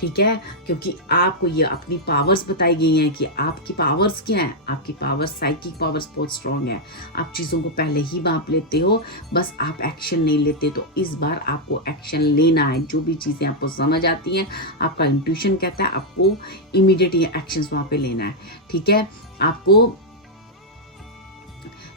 ठीक है। क्योंकि आपको ये अपनी पावर्स बताई गई हैं कि आपकी पावर्स क्या हैं। आपकी पावर्स, साइकिक पावर्स बहुत स्ट्रांग है। आप चीज़ों को पहले ही भांप लेते हो, बस आप एक्शन नहीं लेते। तो इस बार आपको एक्शन लेना है। जो भी चीज़ें आपको समझ आती हैं, आपका इंट्यूशन कहता है, आपको इमीडिएट ये एक्शंस वहाँ पे लेना है, ठीक है। आपको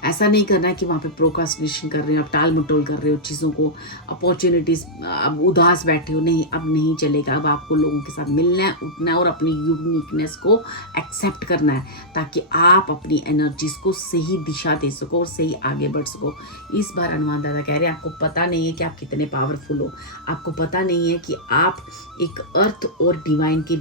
ऐसा नहीं करना है कि वहाँ पे प्रोक्रास्टिनेशन कर रहे हो, आप टाल मटोल कर रहे हो चीज़ों को, अपॉर्चुनिटीज़, अब उदास बैठे हो, नहीं, अब नहीं चलेगा। अब आपको लोगों के साथ मिलना है, उठना है और अपनी यूनिकनेस को एक्सेप्ट करना है ताकि आप अपनी एनर्जीज को सही दिशा दे सको और सही आगे बढ़ सको। इस बार हनुमान दादा कह रहे हैं आपको पता नहीं है कि आप कितने पावरफुल हो, आपको पता नहीं है कि आप एक अर्थ और डिवाइन के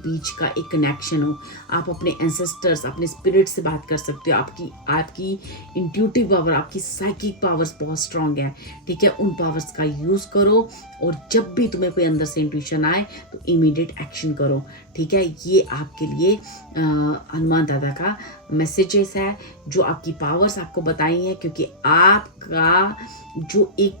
बीच का एक कनेक्शन हो। आप अपने एंसेस्टर्स, अपने स्पिरिट से बात कर सकते हो। आपकी इंट्यूटिव पावर, आपकी साइकिक पावर्स बहुत स्ट्रांग है, ठीक है। उन पावर्स का यूज़ करो और जब भी तुम्हें कोई अंदर से इंट्यूशन आए तो इमीडिएट एक्शन करो, ठीक है। ये आपके लिए हनुमान दादा का मैसेजेस है जो आपकी पावर्स आपको बताई हैं, क्योंकि आपका जो एक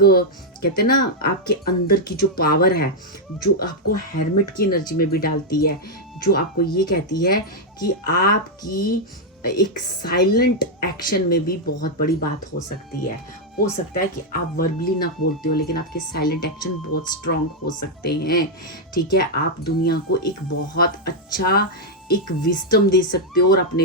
कहते हैं ना, आपके अंदर की जो पावर है जो आपको हेरमिट की एनर्जी में भी डालती है, जो आपको ये कहती है कि आपकी एक साइलेंट एक्शन में भी बहुत बड़ी बात हो सकती है। हो सकता है कि आप वर्बली ना बोलते हो लेकिन आपके साइलेंट एक्शन बहुत स्ट्रांग हो सकते हैं, ठीक है। आप दुनिया को एक बहुत अच्छा एक विस्डम दे सकते हो और अपने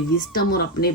विस्डम और अपने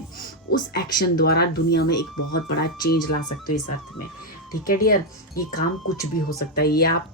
उस एक्शन द्वारा दुनिया में एक बहुत बड़ा चेंज ला सकते हो इस अर्थ में, ठीक है डियर। ये काम कुछ भी हो सकता है, ये आप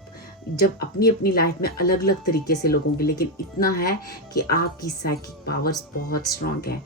जब अपनी अपनी लाइफ में अलग अलग तरीके से लोगों की, लेकिन इतना है कि आपकी साइकिक पावर्स बहुत स्ट्रांग है।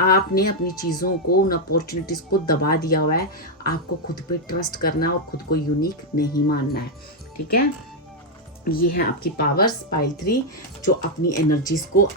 आपने अपनी चीज़ों को, उन अपॉर्चुनिटीज़ को दबा दिया हुआ है। आपको खुद पे ट्रस्ट करना है और खुद को यूनिक नहीं मानना है, ठीक है। ये है आपकी पावर्स पाइल 3, जो अपनी एनर्जीज को,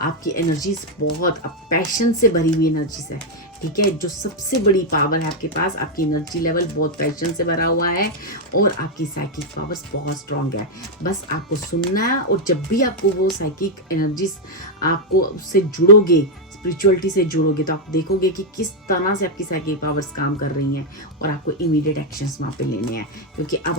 आपकी एनर्जीज बहुत पैशन से भरी हुई एनर्जीज है, ठीक है। जो सबसे बड़ी पावर है आपके पास, आपकी एनर्जी लेवल बहुत पैशन से भरा हुआ है और आपकी साइकिक पावर्स बहुत स्ट्रांग है। बस आपको सुनना है और जब भी आपको वो साइकिक एनर्जीज, आपको उससे जुड़ोगे, स्पिरिचुअलिटी से जुड़ोगे, तो आप देखोगे कि किस तरह से आपकी साइकिक पावर्स काम कर रही हैं और आपको इमीडिएट एक्शंस वहाँ पे लेने हैं, क्योंकि अब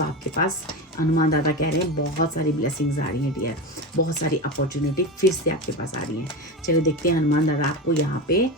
आपके पास हनुमान दादा कह रहे हैं बहुत सारी ब्लेसिंग्स आ रही हैं डियर, बहुत सारी अपॉर्चुनिटी फिर से आपके पास आ रही हैं। चलिए देखते हैं हनुमान दादा आपको यहाँ पे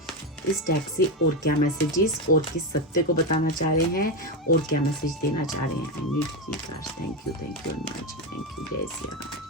इस टैग से और क्या मैसेजेस और किस सत्य को बताना चाह रहे हैं और क्या मैसेज देना चाह रहे हैं। I need 3 cards. Thank you Hanuman ji, thank you, जय श्री राम।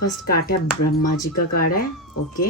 फर्स्ट कार्ड है ब्रह्मा जी का कार्ड है, okay.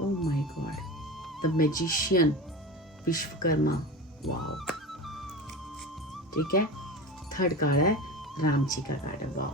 Oh my God, the magician, Vishwakarma, wow, ठीक है। थर्ड कार्ड है राम जी का कार्ड है, वाओ।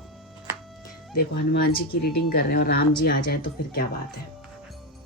देखो हनुमान जी की रीडिंग कर रहे हैं और राम जी आ जाए तो फिर क्या बात है,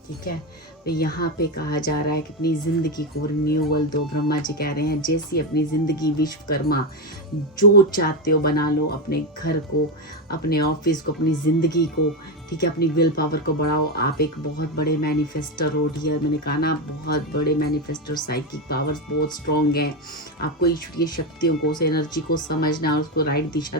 ठीक है। तो यहाँ पे कहा जा रहा है कि अपनी ज़िंदगी को रिन्यूअल दो। ब्रह्मा जी कह रहे हैं जैसी अपनी ज़िंदगी, विश्वकर्मा, जो चाहते हो बना लो, अपने घर को, अपने ऑफिस को, अपनी ज़िंदगी को, ठीक है। अपनी विल पावर को बढ़ाओ। आप एक बहुत बड़े मैनिफेस्टर हो डियर, मैंने कहा ना, बहुत बड़े मैनिफेस्टर। साइकिक पावर्स बहुत स्ट्रॉन्ग है। आपको ईश्वरीय शक्तियों को, उस एनर्जी को समझना और उसको राइट दिशा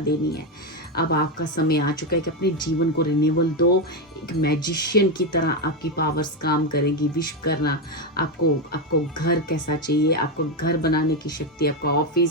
देनी है। अब आपका समय आ चुका है कि अपने जीवन को रिन्यूअल दो। एक मैजिशियन की तरह आपकी पावर्स काम करेगी। विश्वकर्मा, आपको घर कैसा चाहिए, आपको घर बनाने की शक्ति, आपका ऑफिस,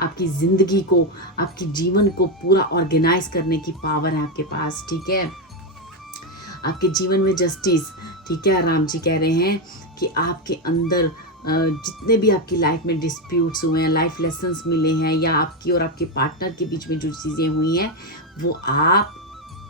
आपकी ज़िंदगी को, आपकी जीवन को पूरा ऑर्गेनाइज करने की पावर है आपके पास, ठीक है। आपके जीवन में जस्टिस, ठीक है। राम जी कह रहे हैं कि आपके अंदर जितने भी आपकी लाइफ में डिस्प्यूट्स हुए हैं, लाइफ लेसन्स मिले हैं, या आपकी और आपके पार्टनर के बीच में जो चीज़ें हुई हैं, वो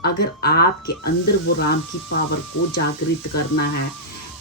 अगर आपके अंदर वो राम की पावर को जागृत करना है।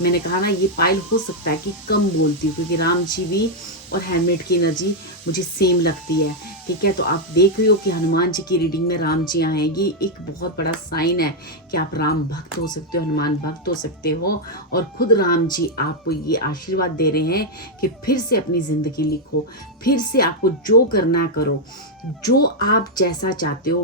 मैंने कहा ना, ये पाइल हो सकता है कि कम बोलती हूँ क्योंकि राम जी भी और हैमलेट की एनर्जी मुझे सेम लगती है, ठीक है। तो आप देख रहे हो कि हनुमान जी की रीडिंग में राम जी आए हैं। ये एक बहुत बड़ा साइन है कि आप राम भक्त हो सकते हो, हनुमान भक्त हो सकते हो। और खुद राम जी आपको ये आशीर्वाद दे रहे हैं कि फिर से अपनी ज़िंदगी लिखो, फिर से आपको जो करना करो, जो आप जैसा चाहते हो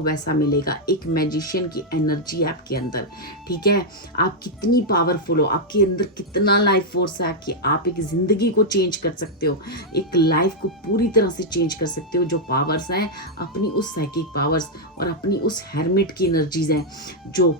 वैसा मिलेगा। एक मैजिशियन की एनर्जी है आपके अंदर, ठीक है। आप कितनी पावरफुल हो, आपके अंदर कितना लाइफ फोर्स है कि आप एक ज़िंदगी को चेंज कर सकते हो, एक लाइफ को पूरी तरह से चेंज कर सकते हो। जो पावर्स हैं अपनी उस साइकिक पावर्स और अपनी उस हेरमिट की एनर्जीज हैं, जो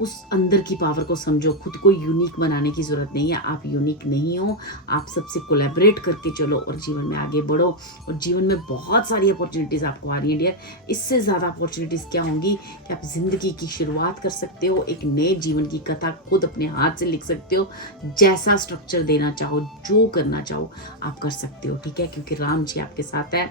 उस अंदर की पावर को समझो। खुद को यूनिक बनाने की ज़रूरत नहीं है, आप यूनिक नहीं हो। आप सबसे कोलैबोरेट करके चलो और जीवन में आगे बढ़ो, और जीवन में बहुत सारी अपॉर्चुनिटीज़ आपको आ रही हैं डियर। इससे ज़्यादा अपॉर्चुनिटीज़ क्या होंगी कि आप ज़िंदगी की शुरुआत कर सकते हो, एक नए जीवन की कथा खुद अपने हाथ से लिख सकते हो। जैसा स्ट्रक्चर देना चाहो, जो करना चाहो आप कर सकते हो, ठीक है, क्योंकि राम जी आपके साथ है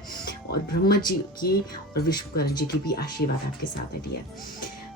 और ब्रह्मा जी की और विश्वकर्मा जी की भी आशीर्वाद आपके साथ है dear.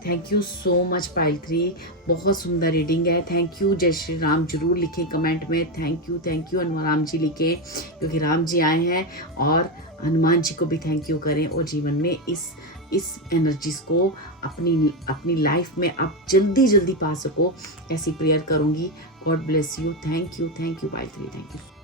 Thank you so much Payal 3, बहुत सुंदर रीडिंग है। Thank you. जय श्री राम जरूर लिखें कमेंट में। थैंक यू हनुमान जी लिखें, क्योंकि राम जी आए हैं। और हनुमान जी को भी थैंक यू करें, और जीवन में इस एनर्जीज को अपनी लाइफ में आप जल्दी पा सको, ऐसी प्रेयर करूँगी। God bless you. Thank you Payal 3, thank you.